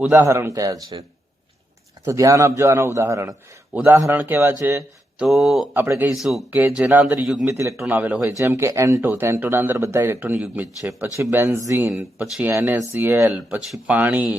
ઉદાહરણ કયા છે? તો ધ્યાન આપજો, આના ઉદાહરણ કેવા છે? તો આપણે કહીશું કે જેના અંદર યુગ્મિત ઇલેક્ટ્રોન આવેલો હોય, જેમ કે N2, તો N2 ના અંદર બધા ઇલેક્ટ્રોન યુગ્મિત છે. પછી બેન્ઝીન, પછી NaCl, પછી પાણી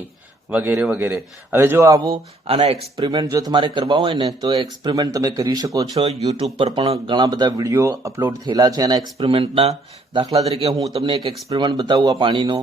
વગેરે વગેરે. હવે જો આના એક્સપેરિમેન્ટ જો તમારે કરવા હોય ને તો એક્સપેરિમેન્ટ તમે કરી શકો છો. યુટ્યુબ પર પણ ઘણા બધા વિડીયો અપલોડ થયેલા છે આના એક્સપેરિમેન્ટના. દાખલા તરીકે હું તમને એક એક્સપેરિમેન્ટ બતાવું આ પાણીનો,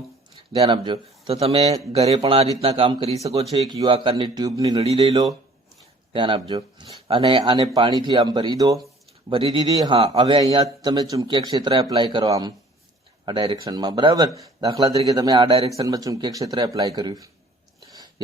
ધ્યાન આપજો. તો તમે ઘરે પણ આ રીતના કામ કરી શકો છો. એક યુ આકારની ટ્યુબની નળી લઈ લો, ધ્યાન આપજો, અને આને પાણીથી આમ ભરી દો. ભરી દીધી? હા. હવે અહીંયા તમે ચુંબકીય ક્ષેત્ર એપ્લાય કરો, આમ આ ડાયરેક્શનમાં, બરાબર? દાખલા તરીકે તમે આ ડાયરેક્શનમાં ચુંબકીય ક્ષેત્ર એપ્લાય કર્યું.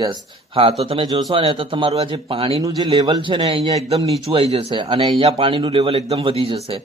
યસ. હા, તો તમે જોશો ને તો તમારું આ જે પાણીનું જે લેવલ છે ને અહીંયા એકદમ નીચું આવી જશે, અને અહીંયા પાણીનું લેવલ એકદમ વધી જશે.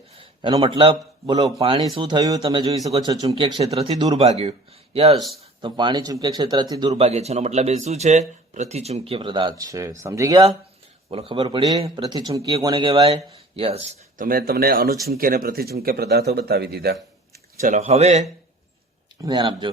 એનો મતલબ બોલો પાણી શું થયું? તમે જોઈ શકો છો ચુંબકીય ક્ષેત્રથી દૂર ભાગ્યું. યસ, તો પાણી ચુંબકીય ક્ષેત્રથી દૂર ભાગે છે એનો મતલબ એ શું છે? પ્રતિચુંબકીય પદાર્થ છે. સમજી ગયા? બોલો, ખબર પડી? પ્રતિચુંબકીય કોને કહેવાય? યસ, તો મેં તમને અનુચુંબકીય અને પ્રતિચુંબકીય પદાર્થો બતાવી દીધા. ચલો હવે ધ્યાન આપજો.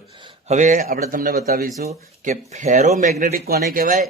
હવે આપણે તમને બતાવીશું કે ફેરોમેગ્નેટિક કોને કહેવાય,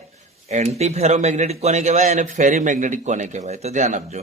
એન્ટી ફેરોમેગ્નેટિક કોને કહેવાય અને ફેરીમેગ્નેટિક કોને કહેવાય. તો ધ્યાન આપજો.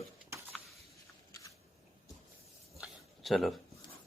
ચલો,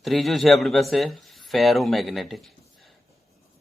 ત્રીજું છે આપણી પાસે ફેરોમેગ્નેટિક.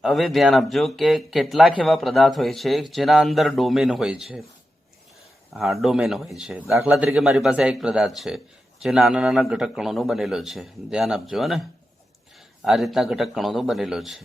હવે ધ્યાન આપજો કે કેટલાક એવા પદાર્થ હોય છે જેના અંદર ડોમેન હોય છે. હા, ડોમેન હોય છે. દાખલા તરીકે મારી પાસે એક પદાર્થ છે જે નાના નાના ઘટક કણોનો બનેલો છે. ધ્યાન આપજો ને, આ રીતના ઘટક કણોનો બનેલો છે,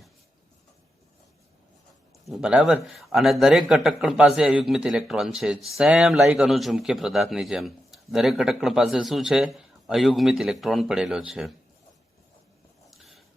બરાબર. અને દરેક ઘટક કણ પાસે અયુગ્મિત ઇલેક્ટ્રોન છે, સેમ લાઈક અનુચુંબકીય પદાર્થની જેમ. દરેક ઘટક કણ પાસે શું છે? અયુગ્મિત ઇલેક્ટ્રોન પડેલો છે.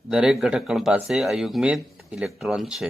દરેક ઘટક કણ પાસે અયુગ્મિત ઇલેક્ટ્રોન છે.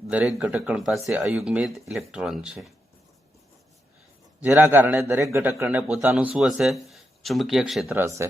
દરેક ઘટક કણ પાસે અયુગ્મિત ઇલેક્ટ્રોન છે, જેના કારણે દરેક ઘટક કણને પોતાનું શું હશે? ચુંબકીય ક્ષેત્ર હશે,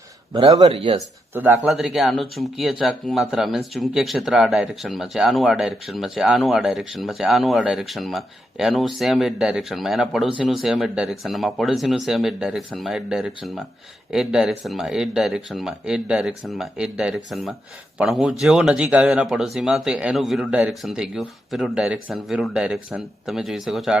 બરાબર. યસ, તો દાખલા તરીકે આનું ચુંબકીય ચાક માત્રા મીન્સ ચુંબકીય ક્ષેત્ર આ ડાયરેક્શનમાં છે, આનું આ ડાયરેક્શનમાં છે, આનું આ ડાયરેક્શનમાં છે, આનું આ ડાયરેક્શનમાં, એનું સેમ એ જ ડાયરેક્શનમાં, એના પડોશીનું સેમ એ જ ડાયરેક્શનમાં, પડોશીનું સેમ એ જ ડાયરેક્શનમાં, એ જ ડાયરેક્શનમાં, એ જ ડાયરેક્શનમાં, એ જ ડાયરેક્શનમાં, એ જ ડાયરેક્શનમાં, એ જ ડાયરેક્શનમાં. પણ હું જેવો નજીક આવ્યો એના પડોશીમાં તો એનું વિરુદ્ધ ડાયરેક્શન થઈ ગયું. વિરુદ્ધ ડાયરેક્શન, વિરુદ્ધ ડાયરેક્શન. તમે જોઈ શકો છો આ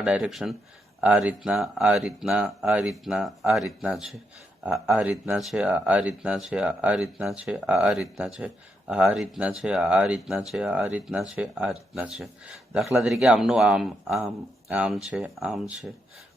ડાયરેક્શન આ રીતના, આ રીતના, આ રીતના, આ રીતના છે, આ રીતના છે, આ રીતના છે, આ રીતના છે, આ રીતના છે, આ રીતના છે, આ રીતના છે, આ રીતના છે, આ રીતના છે. દાખલા તરીકે આમનું આમ, આમ, આમ છે, આમ છે,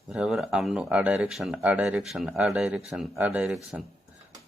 બરાબર. આમનું આ ડાયરેક્શન, આ ડાયરેક્શન, આ ડાયરેક્શન, આ ડાયરેક્શન,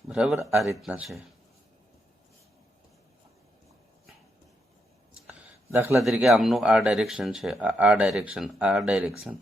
બરાબર. આ રીતના છે. દાખલા તરીકે આમનું આ ડાયરેક્શન છે, આ ડાયરેક્શન, આ ડાયરેક્શન,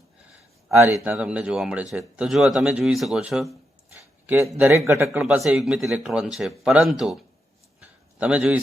આ રીતના તમને જોવા મળે છે. તો જો તમે જોઈ શકો છો કે દરેક ઘટક કણ પાસે યુગ્મિત ઇલેક્ટ્રોન છે, પરંતુ તમે જોઈ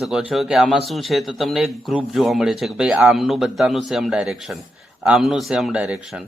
શકો છો કે આમાં શું છે? તો તમને એક ગ્રુપ જોવા મળે છે કે ભાઈ આમનું બધાનું સેમ ડાયરેક્શન, આમનું સેમ ડાયરેક્શન,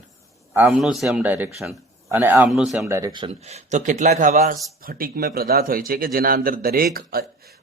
આમનું સેમ ડાયરેક્શન અને આમનું સેમ ડાયરેક્શન. તો કેટલાક આવા સ્ફટિકમય પદાર્થ હોય છે કે જેના અંદર દરેક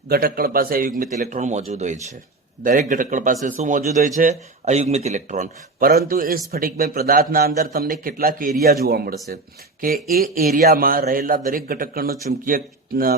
ઘટક કણ પાસે અયુગ્મિત ઇલેક્ટ્રોન મોજૂદ હોય છે. દરેક ઘટક કણ પાસે શું મોજૂદ હોય છે? અયુગ્મિત ઇલેક્ટ્રોન. પરંતુ એ સ્ફટિકમય પદાર્થના અંદર તમને કેટલાક એરિયા જોવા મળશે કે એ એરિયામાં રહેલા દરેક ઘટક કણનું ચુંબકીય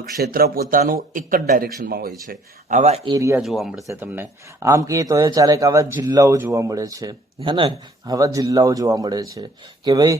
ક્ષેત્ર પોતાનું એક જ ડાયરેક્શનમાં હોય છે. આવા એરિયા જોવા મળશે તમને. આમ કહીએ તો એ ચાલે કે આવા જિલ્લાઓ જોવા મળે છે, હે ને? આવા જિલ્લાઓ જોવા મળે છે કે ભાઈ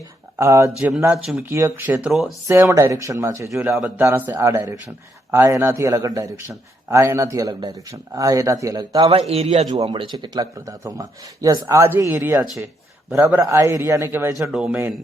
જેમના ચુંબકીય ક્ષેત્રો સેમ ડાયરેક્શનમાં છે. જોઈ લો, આ બધાના આ ડાયરેક્શન, આ એનાથી અલગ જ ડાયરેક્શન, આ એનાથી અલગ ડાયરેક્શન, આ એનાથી અલગ. તો આવા એરિયા જોવા મળે છે કેટલાક પદાર્થોમાં. યસ, આ જે એરિયા છે, બરાબર, આ એરિયાને કહેવાય છે ડોમેન.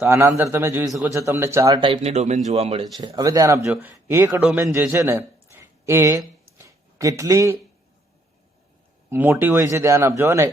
તો આના અંદર તમે જોઈ શકો છો તમને 4 ટાઈપની ડોમેન જોવા મળે છે. હવે ધ્યાન આપજો, એક ડોમેન જે છે ને એ કેટલી મોટી હોય છે ધ્યાન આપજો. અને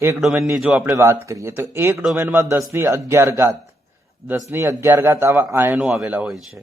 એક ડોમેનની જો આપણે વાત કરીએ તો એક ડોમેનમાં 10⁻11 આવા આયનો આવેલા હોય છે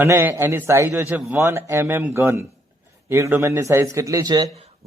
અને એની સાઈઝ હોય છે 1 mm ઘન. એક ડોમેનની સાઈઝ કેટલી છે?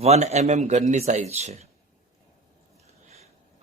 1 mm ઘનની સાઈઝ છે.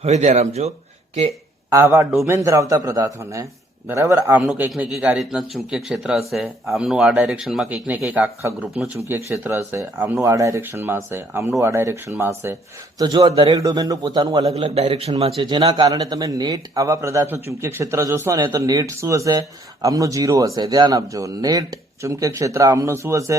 હવે ધ્યાન આપજો કે આવા ડોમેન ધરાવતા પદાર્થોને, બરાબર, આમનું કંઈક ને કંઈક આ રીતના ચુંબકીય ક્ષેત્ર હશે, આમનું આ ડાયરેક્શનમાં કંઈક ને કંઈક આખા ગ્રુપનું ચુંબકીય ક્ષેત્ર હશે, આમનું આ ડાયરેક્શનમાં હશે, આમનું આ ડાયરેક્શનમાં હશે. તો જો દરેક ડોમેનનું પોતાનું અલગ અલગ ડાયરેક્શનમાં છે, જેના કારણે તમે નેટ આવા પદાર્થનું ચુંબકીય ક્ષેત્ર જોશો ને તો નેટ શું હશે? આમનું 0 હશે. ધ્યાન આપજો, નેટ ચુંબકીય ક્ષેત્ર આમનું શું હશે?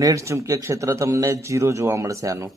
નેટ ચુંબકીય ક્ષેત્ર તમને 0 જોવા મળશે આનું,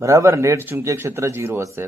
બરાબર. નેટ ચુંબકીય ક્ષેત્ર 0 હશે,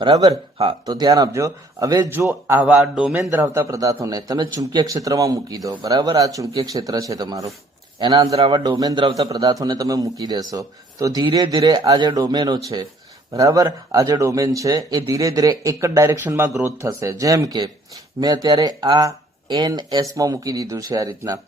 બરાબર. હા, તો ધ્યાન આપજો. હવે જો આવા ડોમેન ધરાવતા પદાર્થોને તમે ચુંબકીય ક્ષેત્રમાં મૂકી દો, બરાબર, આ ચુંબકીય ક્ષેત્ર છે તમારું, એના અંદર આવા ડોમેન ધરાવતા પદાર્થોને તમે મૂકી દેશો તો ધીરે ધીરે આ જે ડોમેનો છે, બરાબર, આ જે ડોમેન છે એ ધીરે ધીરે એક જ ડાયરેક્શનમાં ગ્રોથ થશે. જેમ કે મેં અત્યારે આ NS માં મૂકી દીધું છે આ રીતના.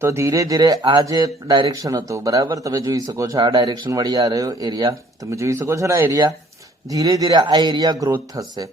તો ધીરે ધીરે આ જે ડાયરેક્શન હતું, બરાબર, તમે જોઈ શકો છો આ ડાયરેક્શન વાળી આ રહ્યો એરિયા, તમે જોઈ શકો છો ને આ એરિયા. ધીરે ધીરે આ એરિયા ગ્રોથ થશે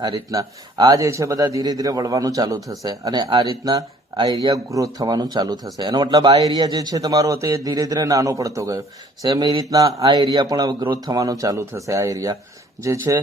આ રીતના. આ જે છે બધા ધીરે ધીરે વળવાનું ચાલુ થશે અને આ રીતના આ એરિયા ગ્રોથ થવાનું ચાલુ થશે. એનો મતલબ આ એરિયા જે છે તમારો હતો એ ધીરે ધીરે નાનો પડતો ગયો. સેમ એ રીતના આ એરિયા પણ હવે ગ્રોથ થવાનું ચાલુ થશે. આ એરિયા જે છે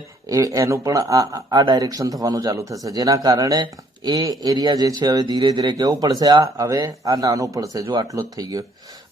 એનું પણ આ ડાયરેક્શન થવાનું ચાલુ થશે, જેના કારણે એ એરિયા જે છે હવે ધીરે ધીરે કેવું પડશે, હવે આ નાનો પડશે. જો આટલો જ થઈ ગયો,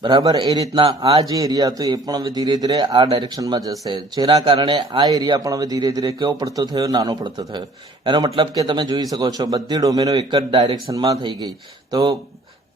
બરાબર. એ રીતના આ જે એરિયા હતો એ પણ હવે ધીરે ધીરે આ ડાયરેક્શનમાં જશે, જેના કારણે આ એરિયા પણ હવે ધીરે ધીરે કેવો પડતો થયો, નાનો પડતો થયો. એનો મતલબ કે તમે જોઈ શકો છો બધી ડોમેનો એક જ ડાયરેક્શનમાં થઈ ગઈ. તો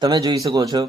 તમે જોઈ શકો છો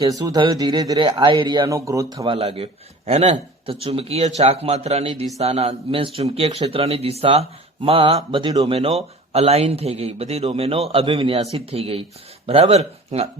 કે શું થયું, ધીરે ધીરે આ એરિયાનો ગ્રોથ થવા લાગ્યો, હે ને. તો ચુંબકીય ચાકમાત્રાની દિશાના મીન્સ ચુંબકીય ક્ષેત્રની દિશામાં બધી ડોમેનો અલાઇન થઈ ગઈ, બધી ડોમેનો અભિવિન્યાસિત થઈ ગઈ, બરાબર.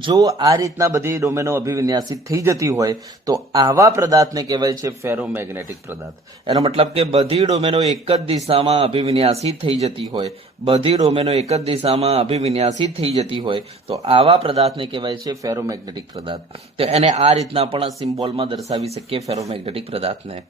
જો આ રીતના બધી ડોમેનો અભિવિન્યાસિત થઈ જતી હોય તો આવા પદાર્થને કહેવાય છે ફેરોમેગ્નેટિક પદાર્થ. એનો મતલબ કે બધી ડોમેનો એક જ દિશામાં અભિવિન્યાસિત થઈ જતી હોય, બધી ડોમેનો એક જ દિશામાં અભિવિન્યાસિત થઈ જતી હોય તો આવા પદાર્થને કહેવાય છે ફેરોમેગ્નેટિક પદાર્થ. તો એને આ રીતના પણ સિમ્બોલમાં દર્શાવી શકીએ ફેરોમેગ્નેટિક પદાર્થને.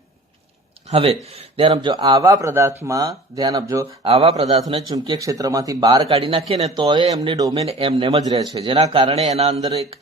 હવે ધ્યાન આપજો, આવા પદાર્થમાં ધ્યાન આપજો, આવા પદાર્થોને ચુંબકીય ક્ષેત્રમાંથી બહાર કાઢી નાખીએ ને તો એમની ડોમેન એમનેમ જ રહે છે, જેના કારણે એના અંદર એક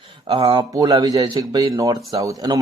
પોલ આવી જાય છે કે ભાઈ નોર્થ સાઉથ. એનો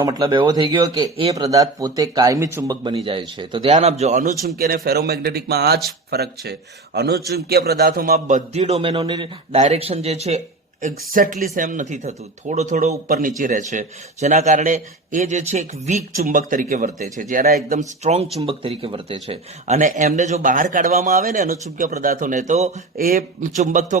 મતલબ એવો થઈ ગયો કે એ પદાર્થ પોતે કાયમી ચુંબક બની જાય છે. તો ધ્યાન આપજો, અણુચુંબકીય અને ફેરોમેગ્નેટિકમાં આ જ ફરક છે. અણુચુંબકીય પદાર્થોમાં બધી ડોમેનોની ડાયરેક્શન જે છે એક્ઝેક્ટલી સેમ નથી થતું, થોડો ઉપર નીચે રહે છે, જેના કારણે એ જે છે એક વીક ચુંબક તરીકે વર્તે છે, જ્યારે એકદમ સ્ટ્રોંગ ચુંબક તરીકે વર્તે છે. અને એમને જો બહાર કાઢવામાં આવે ને અણુચુંબકીય પદાર્થોને તો એ ચુંબક તો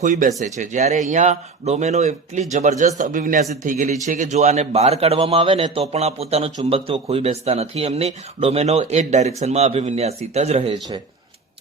ખોઈ બેસે છે, જ્યારે અહીંયા ડોમેનો એટલી જબરજસ્ત અભિવિન્યાસિત થઈ ગયેલી છે કે જો આને બહાર કાઢવામાં આવે ને તો પણ આ પોતાનું ચુંબક તો ખોઈ બેસતા નથી, એમની ડોમેનો એ જ ડાયરેક્શનમાં અભિવિન્યાસિત જ રહે છે,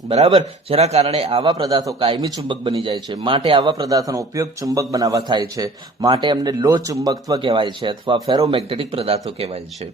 બરાબર. જેના કારણે આવા પદાર્થો કાયમી ચુંબક બની જાય છે. માટે આવા પદાર્થોનો ઉપયોગ ચુંબક બનાવવા થાય છે, માટે એમને લો ચુંબકત્વ કહેવાય છે અથવા ફેરોમેગ્નેટિક પદાર્થો કહેવાય છે.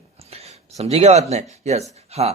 સમજી ગયા વાતને? યસ. હા,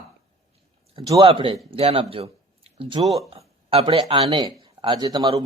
જો આપણે ધ્યાન આપજો, જો આપણે આને આ જે તમારું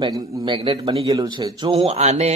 મેગ્નેટ બની ગયેલું છે, જો હું આને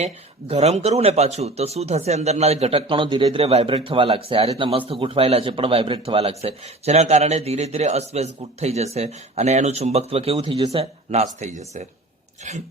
ગરમ કરું ને પાછું તો શું થશે, અંદરના ઘટક કણો ધીરે ધીરે વાઇબ્રેટ થવા લાગશે. આ રીતના મસ્ત ગોઠવાયેલા છે પણ વાઇબ્રેટ થવા લાગશે, જેના કારણે ધીરે ધીરે અસ્તવ્યસ્ત ગુટ થઈ જશે અને એનું ચુંબકત્વ કેવું થઈ જશે, નાશ થઈ જશે,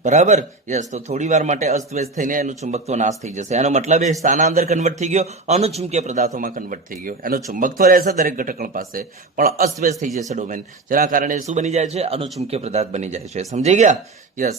બરાબર. યસ. તો થોડી વાર માટે અસ્તવ્યસ્ત થઈને એનું ચુંબકત્વ નાશ થઈ જશે. એનો મતલબ એ શાના અંદર કન્વર્ટ થઈ ગયો, અણુચુંબકીય પદાર્થોમાં કન્વર્ટ થઈ ગયો. એનું ચુંબકત્વ રહેશે દરેક ઘટકણ પાસે પણ અસ્તવ્યસ્ત થઈ જશે ડોમેન, જેના કારણે શું બની જાય છે, અણુચુંબકીય પદાર્થ બની જાય છે. સમજી ગયા? યસ.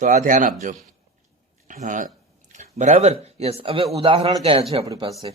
તો આ ધ્યાન આપજો. હા, બરાબર. યસ. હવે ઉદાહરણ કયા છે આપણી પાસે?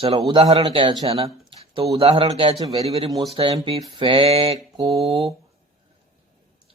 ચલો ઉદાહરણ કયા છે આના? તો ઉદાહરણ કયા છે? વેરી મોસ્ટ આઈએમપી, ફેકો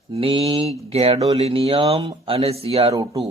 ની ગેડોલિનિયમ અને CrO2,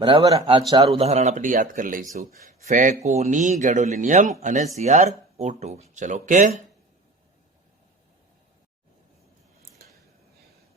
બરાબર. આ 4 ઉદાહરણ આપણે યાદ કરી લઈશું. ફેકોની, ગેડોલિનિયમ અને CrO2. ચલો ઓકે.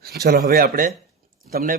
ચલો હવે આપણે તમને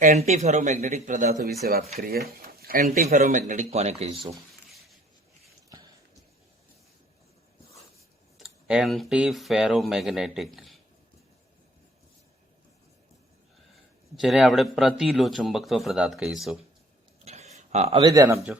એન્ટી ફેરોમેગ્નેટિક પદાર્થો વિશે વાત કરીએ. એન્ટી ફેરોમેગ્નેટિક કોને કહીશું? એન્ટી ફેરોમેગ્નેટિક, જેને આપણે પ્રતિલો ચુંબકત્વ પદાર્થ કહીશું. હા, હવે ધ્યાન આપજો,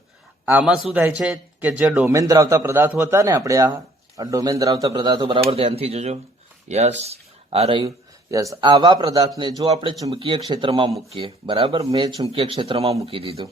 આમાં શું થાય છે કે જે ડોમેન ધરાવતા પદાર્થો હતા ને, આપણે આ ડોમેન ધરાવતા પદાર્થો, બરાબર ધ્યાનથી જોજો. યસ, આ રહ્યું. યસ. આવા પદાર્થને જો આપણે ચુંબકીય ક્ષેત્રમાં મૂકીએ, બરાબર, મેં ચુંબકીય ક્ષેત્રમાં મૂકી દીધું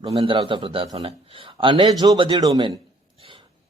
ડોમેન ધરાવતા પદાર્થોને, અને જો બધી ડોમેન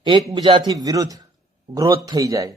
એકબીજાથી વિરુદ્ધ ગ્રોથ થઈ જાય,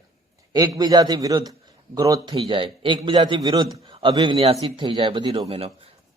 એકબીજાથી વિરુદ્ધ ગ્રોથ થઈ જાય, એકબીજાથી વિરુદ્ધ અભિવિન્યાસિત થઈ જાય બધી ડોમેનો,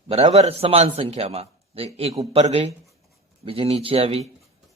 બરાબર, સમાન સંખ્યામાં, એક ઉપર ગઈ બીજી નીચે આવી,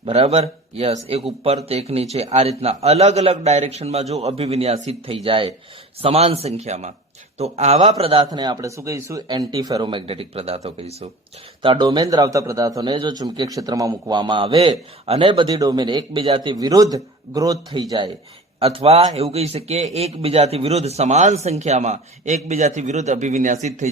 બરાબર. યસ. એક ઉપર તો એક નીચે, આ રીતના અલગ અલગ ડાયરેક્શનમાં જો અભિવિન્યાસિત થઈ જાય સમાન સંખ્યામાં, તો આવા પદાર્થને આપણે શું કહીશું? એન્ટી ફેરોમેગ્નેટિક પદાર્થો કહીશું. તો આ ડોમેન ધરાવતા પદાર્થોને જો ચુંબકીય ક્ષેત્રમાં મૂકવામાં આવે અને બધી ડોમેન એકબીજાથી વિરુદ્ધ ગ્રોથ થઈ જાય, અથવા એવું કહી શકીએ એકબીજાથી વિરુદ્ધ સમાન સંખ્યામાં એકબીજાથી વિરુદ્ધ અભિવિન્યાસિત થઈ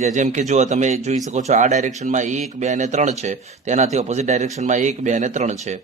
જાય. જેમ કે જો તમે જોઈ શકો છો આ ડાયરેક્શનમાં 1, 2 અને 3 છે, તેનાથી ઓપોઝિટ ડાયરેક્શનમાં 1, 2 અને 3 છે.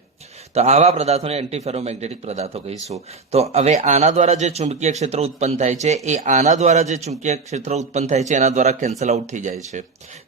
તો આવા પદાર્થોને એન્ટી ફેરોમેગ્નેટિક પદાર્થો કહીશું. તો હવે આના દ્વારા જે ચુંબકીય ક્ષેત્ર ઉત્પન્ન થાય છે એ આના દ્વારા જે ચુંબકીય ક્ષેત્ર ઉત્પન્ન થાય છે એના દ્વારા કેન્સલ આઉટ થઈ જાય છે,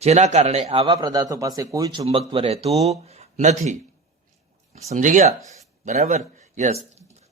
જેના કારણે આવા પદાર્થો પાસે કોઈ ચુંબકત્વ રહેતું નથી. સમજી ગયા? બરાબર. યસ.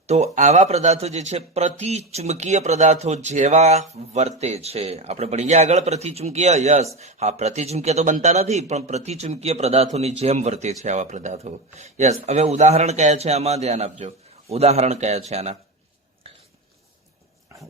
તો આવા પદાર્થો જે છે પ્રતિચુંબકીય પદાર્થો જેવા વર્તે છે. આપણે ભણી ગયા આગળ પ્રતિચુંબકીય. યસ. હા, પ્રતિચુંબકીય તો બનતા નથી પણ પ્રતિચુંબકીય પદાર્થોની જેમ વર્તે છે આવા પદાર્થો. યસ. હવે ઉદાહરણ કયા છે આમાં? ધ્યાન આપજો. ઉદાહરણ કયા છે આના?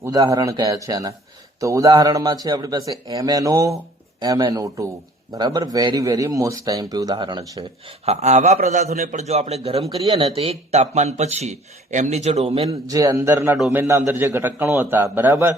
ઉદાહરણ કયા છે આના? તો ઉદાહરણમાં છે આપણી પાસે MnO, MnO2, બરાબર. Very very most time pay ઉદાહરણ છે. હા, આવા પદાર્થોને પણ જો આપણે ગરમ કરીએ ને તો એક તાપમાન પછી એમની જે ડોમેન, જે અંદરના ડોમેનના અંદર જે ઘટક કણો હતા, બરાબર,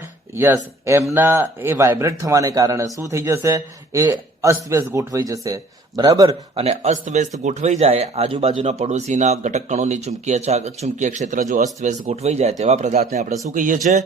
યસ, એમના એ વાઇબ્રેટ થવાને કારણે શું થઈ જશે? એ અસ્તવ્યસ્ત ગોઠવાઈ જશે, બરાબર. અને અસ્તવ્યસ્ત ગોઠવાઈ જાય, આજુબાજુના પડોશીના ઘટક કણોની ચુંબકીય ક્ષેત્ર જો અસ્તવ્યસ્ત ગોઠવાઈ જાય તેવા પદાર્થને આપણે શું કહીએ છીએ?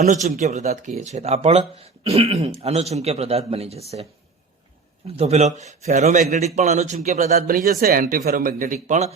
અનુચુંબકીય પદાર્થ કહીએ છીએ. આ પણ અનુચુંબકીય પદાર્થ બની જશે. તો પેલો ફેરોમેગ્નેટિક પણ અનુચુંબકીય પદાર્થ બની જશે, એન્ટી ફેરોમેગ્નેટિક પણ,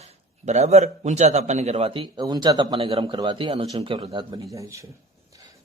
બરાબર, ઊંચા તાપમાને ગરમ કરવાથી અનુચુંબકીય પદાર્થ બની જાય છે.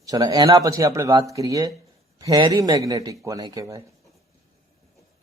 ચલો, એના પછી આપણે વાત કરીએ ફેરીમેગ્નેટિક કોને કહેવાય?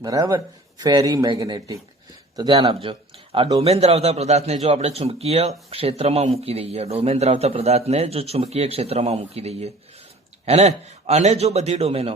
બરાબર, ફેરીમેગ્નેટિક. તો ધ્યાન આપજો, આ ડોમેન ધરાવતા પદાર્થને જો આપણે ચુંબકીય ક્ષેત્રમાં મૂકી દઈએ, ડોમેન ધરાવતા પદાર્થને જો ચુંબકીય ક્ષેત્રમાં મૂકી દઈએ, હે ને, અને જો બધી ડોમેનો,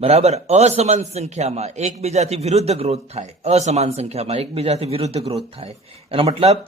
બરાબર, અસમાન સંખ્યામાં એકબીજાથી વિરુદ્ધ ગ્રોથ થાય, અસમાન સંખ્યામાં એકબીજાથી વિરુદ્ધ ગ્રોથ થાય, એનો મતલબ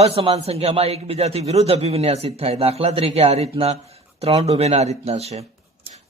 અસમાન સંખ્યામાં એકબીજાથી વિરુદ્ધ અભિવિન્યાસિત થાય. દાખલા તરીકે આ રીતના 3 ડોમેન આ રીતના છે,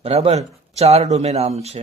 બરાબર, 4 ડોમેન આમ છે.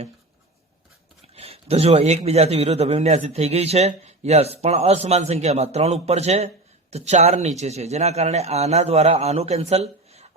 તો જો એકબીજાથી વિરુદ્ધ અભિવિન્યાસિત થઈ ગઈ છે, યસ, પણ અસમાન સંખ્યામાં 3 ઉપર છે તો 4 નીચે છે, જેના કારણે આના દ્વારા આનું કેન્સલ,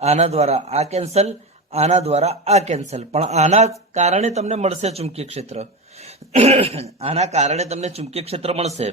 આના દ્વારા આ કેન્સલ, આના દ્વારા આ કેન્સલ, પણ આના કારણે તમને મળશે ચુંબકીય ક્ષેત્ર. આના કારણે તમને ચુંબકીય ક્ષેત્ર મળશે,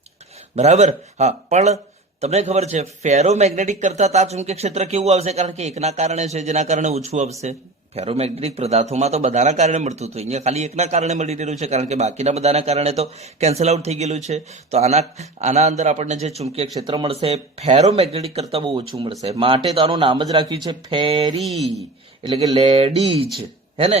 બરાબર. હા, પણ તમને ખબર છે ફેરોમેગ્નેટિક કરતા આ ચુંબકીય ક્ષેત્ર કેવું આવશે? કારણ કે એકના કારણે છે, જેના કારણે ઓછું આવશે. ફેરોમેગ્નેટિક પદાર્થોમાં તો બધાના કારણે મળતું હતું, અહીંયા ખાલી એકના કારણે મળી રહ્યું છે, કારણ કે બાકીના બધાના કારણે તો કેન્સલ આઉટ થઈ ગયેલું છે. તો આના અંદર આપણને જે ચુંબકીય ક્ષેત્ર મળશે ફેરોમેગ્નેટિક કરતા બહુ ઓછું મળશે. માટે તો આનું નામ જ રાખ્યું છે ફેરી, એટલે કે લેડીઝ, હે ને,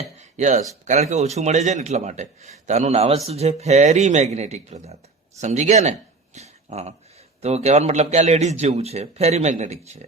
યસ, કારણ કે ઓછું મળે છે ને એટલા માટે. તો આનું નામ જ શું છે? ફેરી મેગ્નેટિક પદાર્થ. સમજી ગયા ને? હા, તો કહેવાનો મતલબ કે આ લેડીઝ જેવું છે, ફેરી મેગ્નેટિક છે,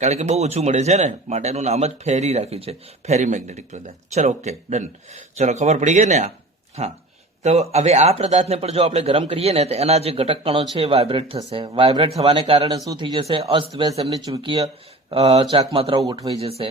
કારણ કે બહુ ઓછું મળે છે ને, માટે એનું નામ જ ફેરી રાખ્યું છે, ફેરી મેગ્નેટિક પદાર્થ. ચલો, ઓકે, ડન. ચલો, ખબર પડી ગઈ ને આ? હા, તો હવે આ પદાર્થને પણ જો આપણે ગરમ કરીએ ને તો એના જે ઘટક કણો છે એ વાઇબ્રેટ થશે. વાઇબ્રેટ થવાને કારણે શું થઈ જશે? અસ્તવ્યસ્ત એમની ચુંબકીય ચાક માત્રાઓ ગોઠવાઈ જશે,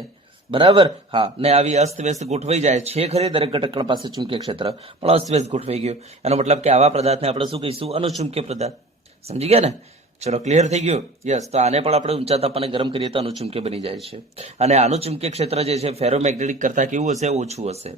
બરાબર. હા, ને આવી અસ્તવ્યસ્ત ગોઠવાઈ જાય છે ખરી દરેક ઘટક કણ પાસે ચુંબકીય ક્ષેત્ર, પણ અસ્તવ્યસ્ત ગોઠવાઈ ગયું, એનો મતલબ કે આવા પદાર્થને આપણે શું કહીશું? અનુચુંબકીય પદાર્થ. સમજી ગયા ને? ચલો, ક્લિયર થઈ ગયું? યસ. તો આને પણ આપણે ઊંચા તાપમાને ગરમ કરીએ તો અનુચુંબકીય બની જાય છે. અને આનું ચુંબકીય ક્ષેત્ર જે છે ફેરોમેગ્નેટિક કરતા કેવું હશે? ઓછું હશે,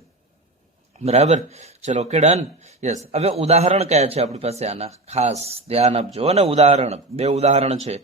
બરાબર. ચલો, ઓકે, ડન. યસ. હવે ઉદાહરણ કયા છે આપણી પાસે આના? ખાસ ધ્યાન આપજો. અને ઉદાહરણ, 2 ઉદાહરણ છે.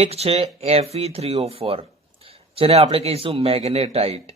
એક છે Fe3O4, જેને આપણે કહીશું મેગ્નેટાઇટ,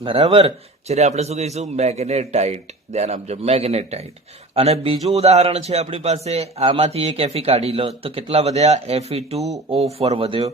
બરાબર, જેને આપણે શું કહીશું? મેગ્નેટાઇટ. ધ્યાન આપજો, મેગ્નેટાઇટ. અને બીજું ઉદાહરણ છે આપણી પાસે, આમાંથી એક Fe કાઢી લો તો કેટલા વધ્યા? Fe2O4 વધ્યો.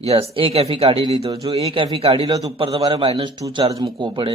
યસ, એક Fe કાઢી લીધો. જો એક Fe કાઢી લો તો ઉપર તમારે -2 ચાર્જ મૂકવો પડે,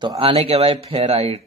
તો આને કહેવાય ફેરાઇટ.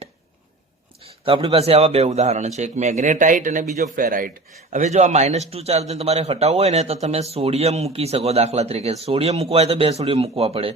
તો આપણી પાસે આવા 2 ઉદાહરણ છે, એક મેગ્નેટાઇટ અને બીજો ફેરાઇટ. હવે જો આ -2 ચાર્જને તમારે હટાવવો હોય ને તો તમે સોડિયમ મૂકી શકો. દાખલા તરીકે સોડિયમ મૂકવા હોય તો 2 સોડિયમ મૂકવા પડે,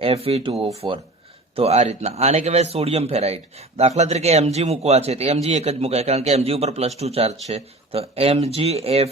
Fe2O4. તો આ રીતના આને કહેવાય સોડિયમ ફેરાઇટ. દાખલા તરીકે Mg મૂકવા છે તો Mg એક જ મુકાય, કારણ કે Mg ઉપર +2 ચાર્જ છે, તો Mg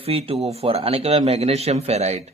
Fe2O4. આને કહેવાય મેગ્નેશિયમ ફેરાઇટ,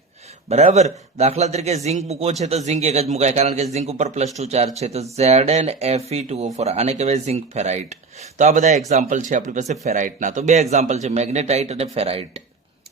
બરાબર. દાખલા તરીકે ઝિંક મૂકવો છે તો ઝિંક એક જ મુકાય, કારણ કે ઝિંક ઉપર +2 ચાર્જ છે, તો Zn Fe2O4. આને કહેવાય ઝિંક ફેરાઇટ. તો આ બધા એક્ઝામ્પલ છે આપણી પાસે ફેરાઇટના. તો 2 એક્ઝામ્પલ છે, મેગ્નેટાઇટ અને ફેરાઇટ.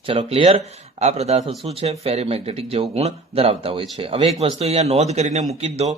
ચલો, ક્લિયર? આ પદાર્થો શું છે? ફેરીમેગ્નેટિક જેવો ગુણ ધરાવતા હોય છે. હવે એક વસ્તુ અહીંયા નોંધ કરીને મૂકી દો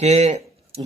કે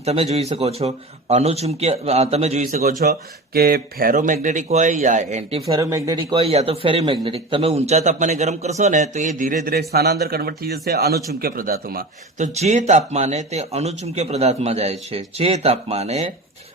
તમે જોઈ શકો છો અનુચુંબકીય, તમે જોઈ શકો છો કે ફેરોમેગ્નેટિક હોય યા એન્ટી ફેરોમેગ્નેટિક હોય યા તો ફેરીમેગ્નેટિક, તમે ઊંચા તાપમાને ગરમ કરશો ને તો એ ધીરે ધીરે સ્થાનાંતર કન્વર્ટ થઈ જશે અનુચુંબકીય પદાર્થોમાં. તો જે તાપમાને તે અનુચુંબકીય પદાર્થમાં જાય છે, જે તાપમાને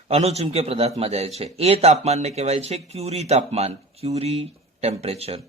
અનુચુંબકીય પદાર્થમાં જાય છે એ તાપમાનને કહેવાય છે ક્યુરી તાપમાન, ક્યુરી ટેમ્પરેચર.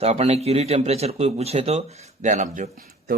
તો આપણને ક્યુરી ટેમ્પરેચર કોઈ પૂછે તો ધ્યાન આપજો. તો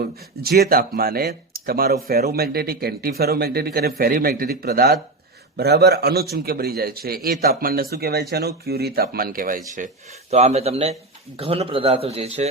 જે તાપમાને તમારો ફેરોમેગ્નેટિક, એન્ટી ફેરોમેગ્નેટિક અને ફેરીમેગ્નેટિક પદાર્થ, બરાબર, અનુચુંબકીય બની જાય છે એ તાપમાનને શું કહેવાય છે? એનું ક્યુરી તાપમાન કહેવાય છે. તો આ મેં તમને ઘન પદાર્થો જે છે,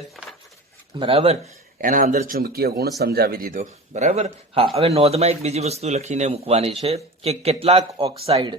બરાબર, એના અંદર ચુંબકીય ગુણ સમજાવી દીધો, બરાબર. હા, હવે નોંધમાં એક બીજી વસ્તુ લખીને મૂકવાની છે કે કેટલાક ઓક્સાઇડ,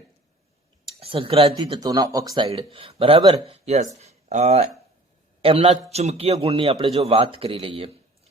સંક્રાંતિ તત્વોના ઓક્સાઇડ, બરાબર, યસ, એમના ચુંબકીય ગુણની આપણે જો વાત કરી લઈએ,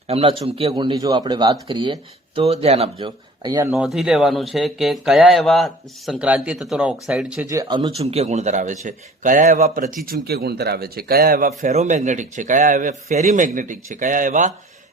એમના ચુંબકીય ગુણની જો આપણે વાત કરીએ તો ધ્યાન આપજો, અહીંયા નોંધી લેવાનું છે કે કયા એવા સંક્રાંતીય તત્વના ઓક્સાઇડ છે જે અનુચુંબકીય ગુણ ધરાવે છે, કયા એવા પ્રતિચુંબકીય ગુણ ધરાવે છે, કયા એવા ફેરોમેગ્નેટિક છે, કયા એવા ફેરીમેગ્નેટિક છે, કયા એવા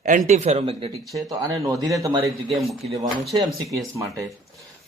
એન્ટી ફેરોમેગ્નેટિક છે. તો આને નોંધીને તમારે એક જગ્યાએ મૂકી દેવાનું છે એમસીક્યુએસ માટે.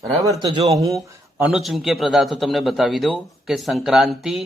બરાબર. તો જો હું અનુચુંબકીય પદાર્થો તમને બતાવી દઉં કે સંક્રાંતિ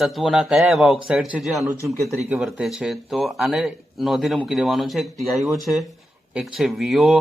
તત્વોના કયા એવા ઓક્સાઇડ છે જે અનુચુંબકીય તરીકે વર્તે છે, તો આને નોંધીને મૂકી દેવાનું છે. એક ટીઆઈઓ છે, એક છે વીઓ,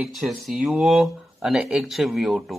એક છે સીયુઓ અને એક છે વીઓ2.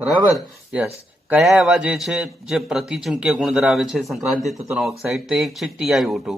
બરાબર. યસ. કયા એવા જે છે જે પ્રતિચુંબકીય ગુણ ધરાવે છે સંક્રાંતિ તત્વના ઓક્સાઇડ, તો એક છે ટીઆઈઓ2.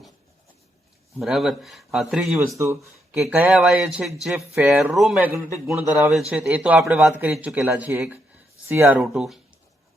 બરાબર. હા, ત્રીજી વસ્તુ કે કયા એવા એ છે જે ફેરોમેગ્નેટિક ગુણ ધરાવે છે, એ તો આપણે વાત કરી ચૂકેલા છીએ. એક CrO2.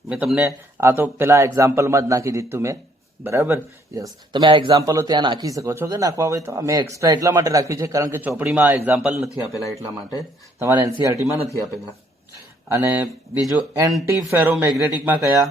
મેં તમને આ તો પેલા એક્ઝામ્પલમાં જ નાખી દીધું મેં. બરાબર. યસ. તમે આ એક્ઝામ્પલો ત્યાં નાખી શકો છો કે નાખવા હોય તો. મેં એક્સ્ટ્રા એટલા માટે રાખ્યું છે કારણ કે ચોપડીમાં આ એક્ઝામ્પલ નથી આપેલા, એટલા માટે તમારા એનસીઆરટીમાં નથી આપેલા. અને બીજું એન્ટી ફેરોમેગ્નેટિકમાં કયા,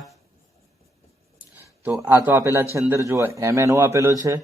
તો આ તો આપેલા છે અંદર, જો MnO આપેલો છે,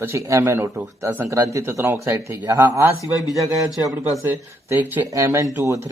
પછી MnO2. આ સંક્રાંતિ તત્વના ઓક્સાઇડ થઈ ગયા. હા, આ સિવાય બીજા કયા છે આપણી પાસે, તો એક છે Mn2O3.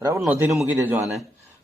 બરાબર, નોંધીને મૂકી દેજો આને.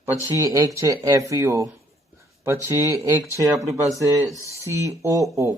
પછી એક છે FeO, પછી એક છે આપણી પાસે COO,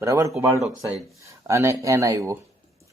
બરાબર, કોબાલ્ટ ઓક્સાઇડ, અને NiO.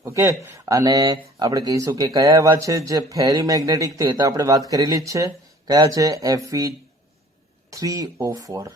ઓકે. અને આપણે કહીશું કે કયા એવા છે જે ફેરીમેગ્નેટિક, તો એ તો આપણે વાત કરેલી જ છે. કયા છે? Fe3O4.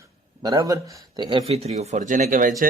બરાબર. તો Fe3O4 જેને કહેવાય છે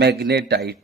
મેગ્નેટાઇટ.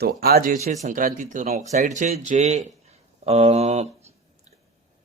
તો આ જે છે સંક્રાંતિ તત્વના ઓક્સાઇડ છે જે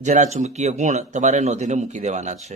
જેના ચુંબકીય ગુણ તમારે નોંધીને મૂકી દેવાના છે.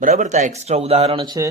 બરાબર. તો આ એક્સ્ટ્રા ઉદાહરણ છે,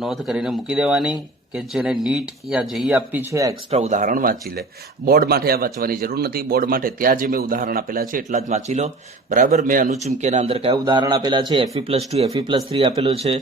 નોંધ કરીને મૂકી દેવાની, કે જેને નીટ યા જેઈ આપી છે આ એક્સ્ટ્રા ઉદાહરણ વાંચી લે. બોર્ડ માટે આ વાંચવાની જરૂર નથી. બોર્ડ માટે ત્યાં જે મેં ઉદાહરણ આપેલા છે એટલા જ વાંચી લો. બરાબર. મેં અનુચુંબકીયના અંદર કયા ઉદાહરણ આપેલા છે? Fe+2, Fe+3 આપેલો છે.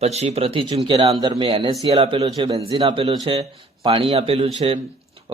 પછી પ્રતિચુંબકીયના અંદર મેં NaCl આપેલો છે, બેન્ઝીન આપેલો છે, પાણી આપેલું છે.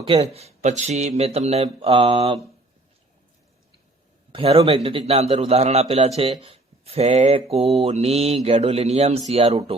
ઓકે. પછી મેં તમને ફેરોમેગ્નેટિકના અંદર ઉદાહરણ આપેલા છે ફેકોની, ગેડોલિનિયમ, CrO2,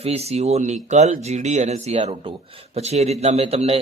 FeCO, નિકલ, GD અને CrO2. પછી એ રીતના મેં તમને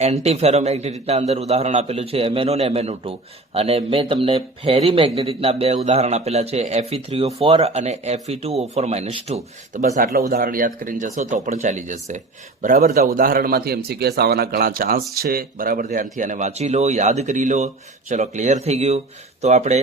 એન્ટી ફેરોમેગ્નેટિકના અંદર ઉદાહરણ આપેલું છે MnO અને MnO2. અને મેં તમને ફેરીમેગ્નેટિકના બે ઉદાહરણ આપેલા છે Fe3O4 અને Fe2O4-2. તો બસ આટલા ઉદાહરણ યાદ કરીને જશો તો પણ ચાલી જશે. બરાબર. તો ઉદાહરણમાંથી એમસીક્યુએસ આવવાના ઘણા ચાન્સ છે. બરાબર. ધ્યાનથી આને વાંચી લો, યાદ કરી લો. ચલો, ક્લિયર થઈ ગયું. તો આપણે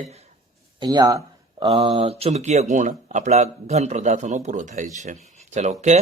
અહીંયા ચુંબકીય ગુણ આપણા ઘન પદાર્થોનો પૂરો થાય છે. ચલો, ઓકે.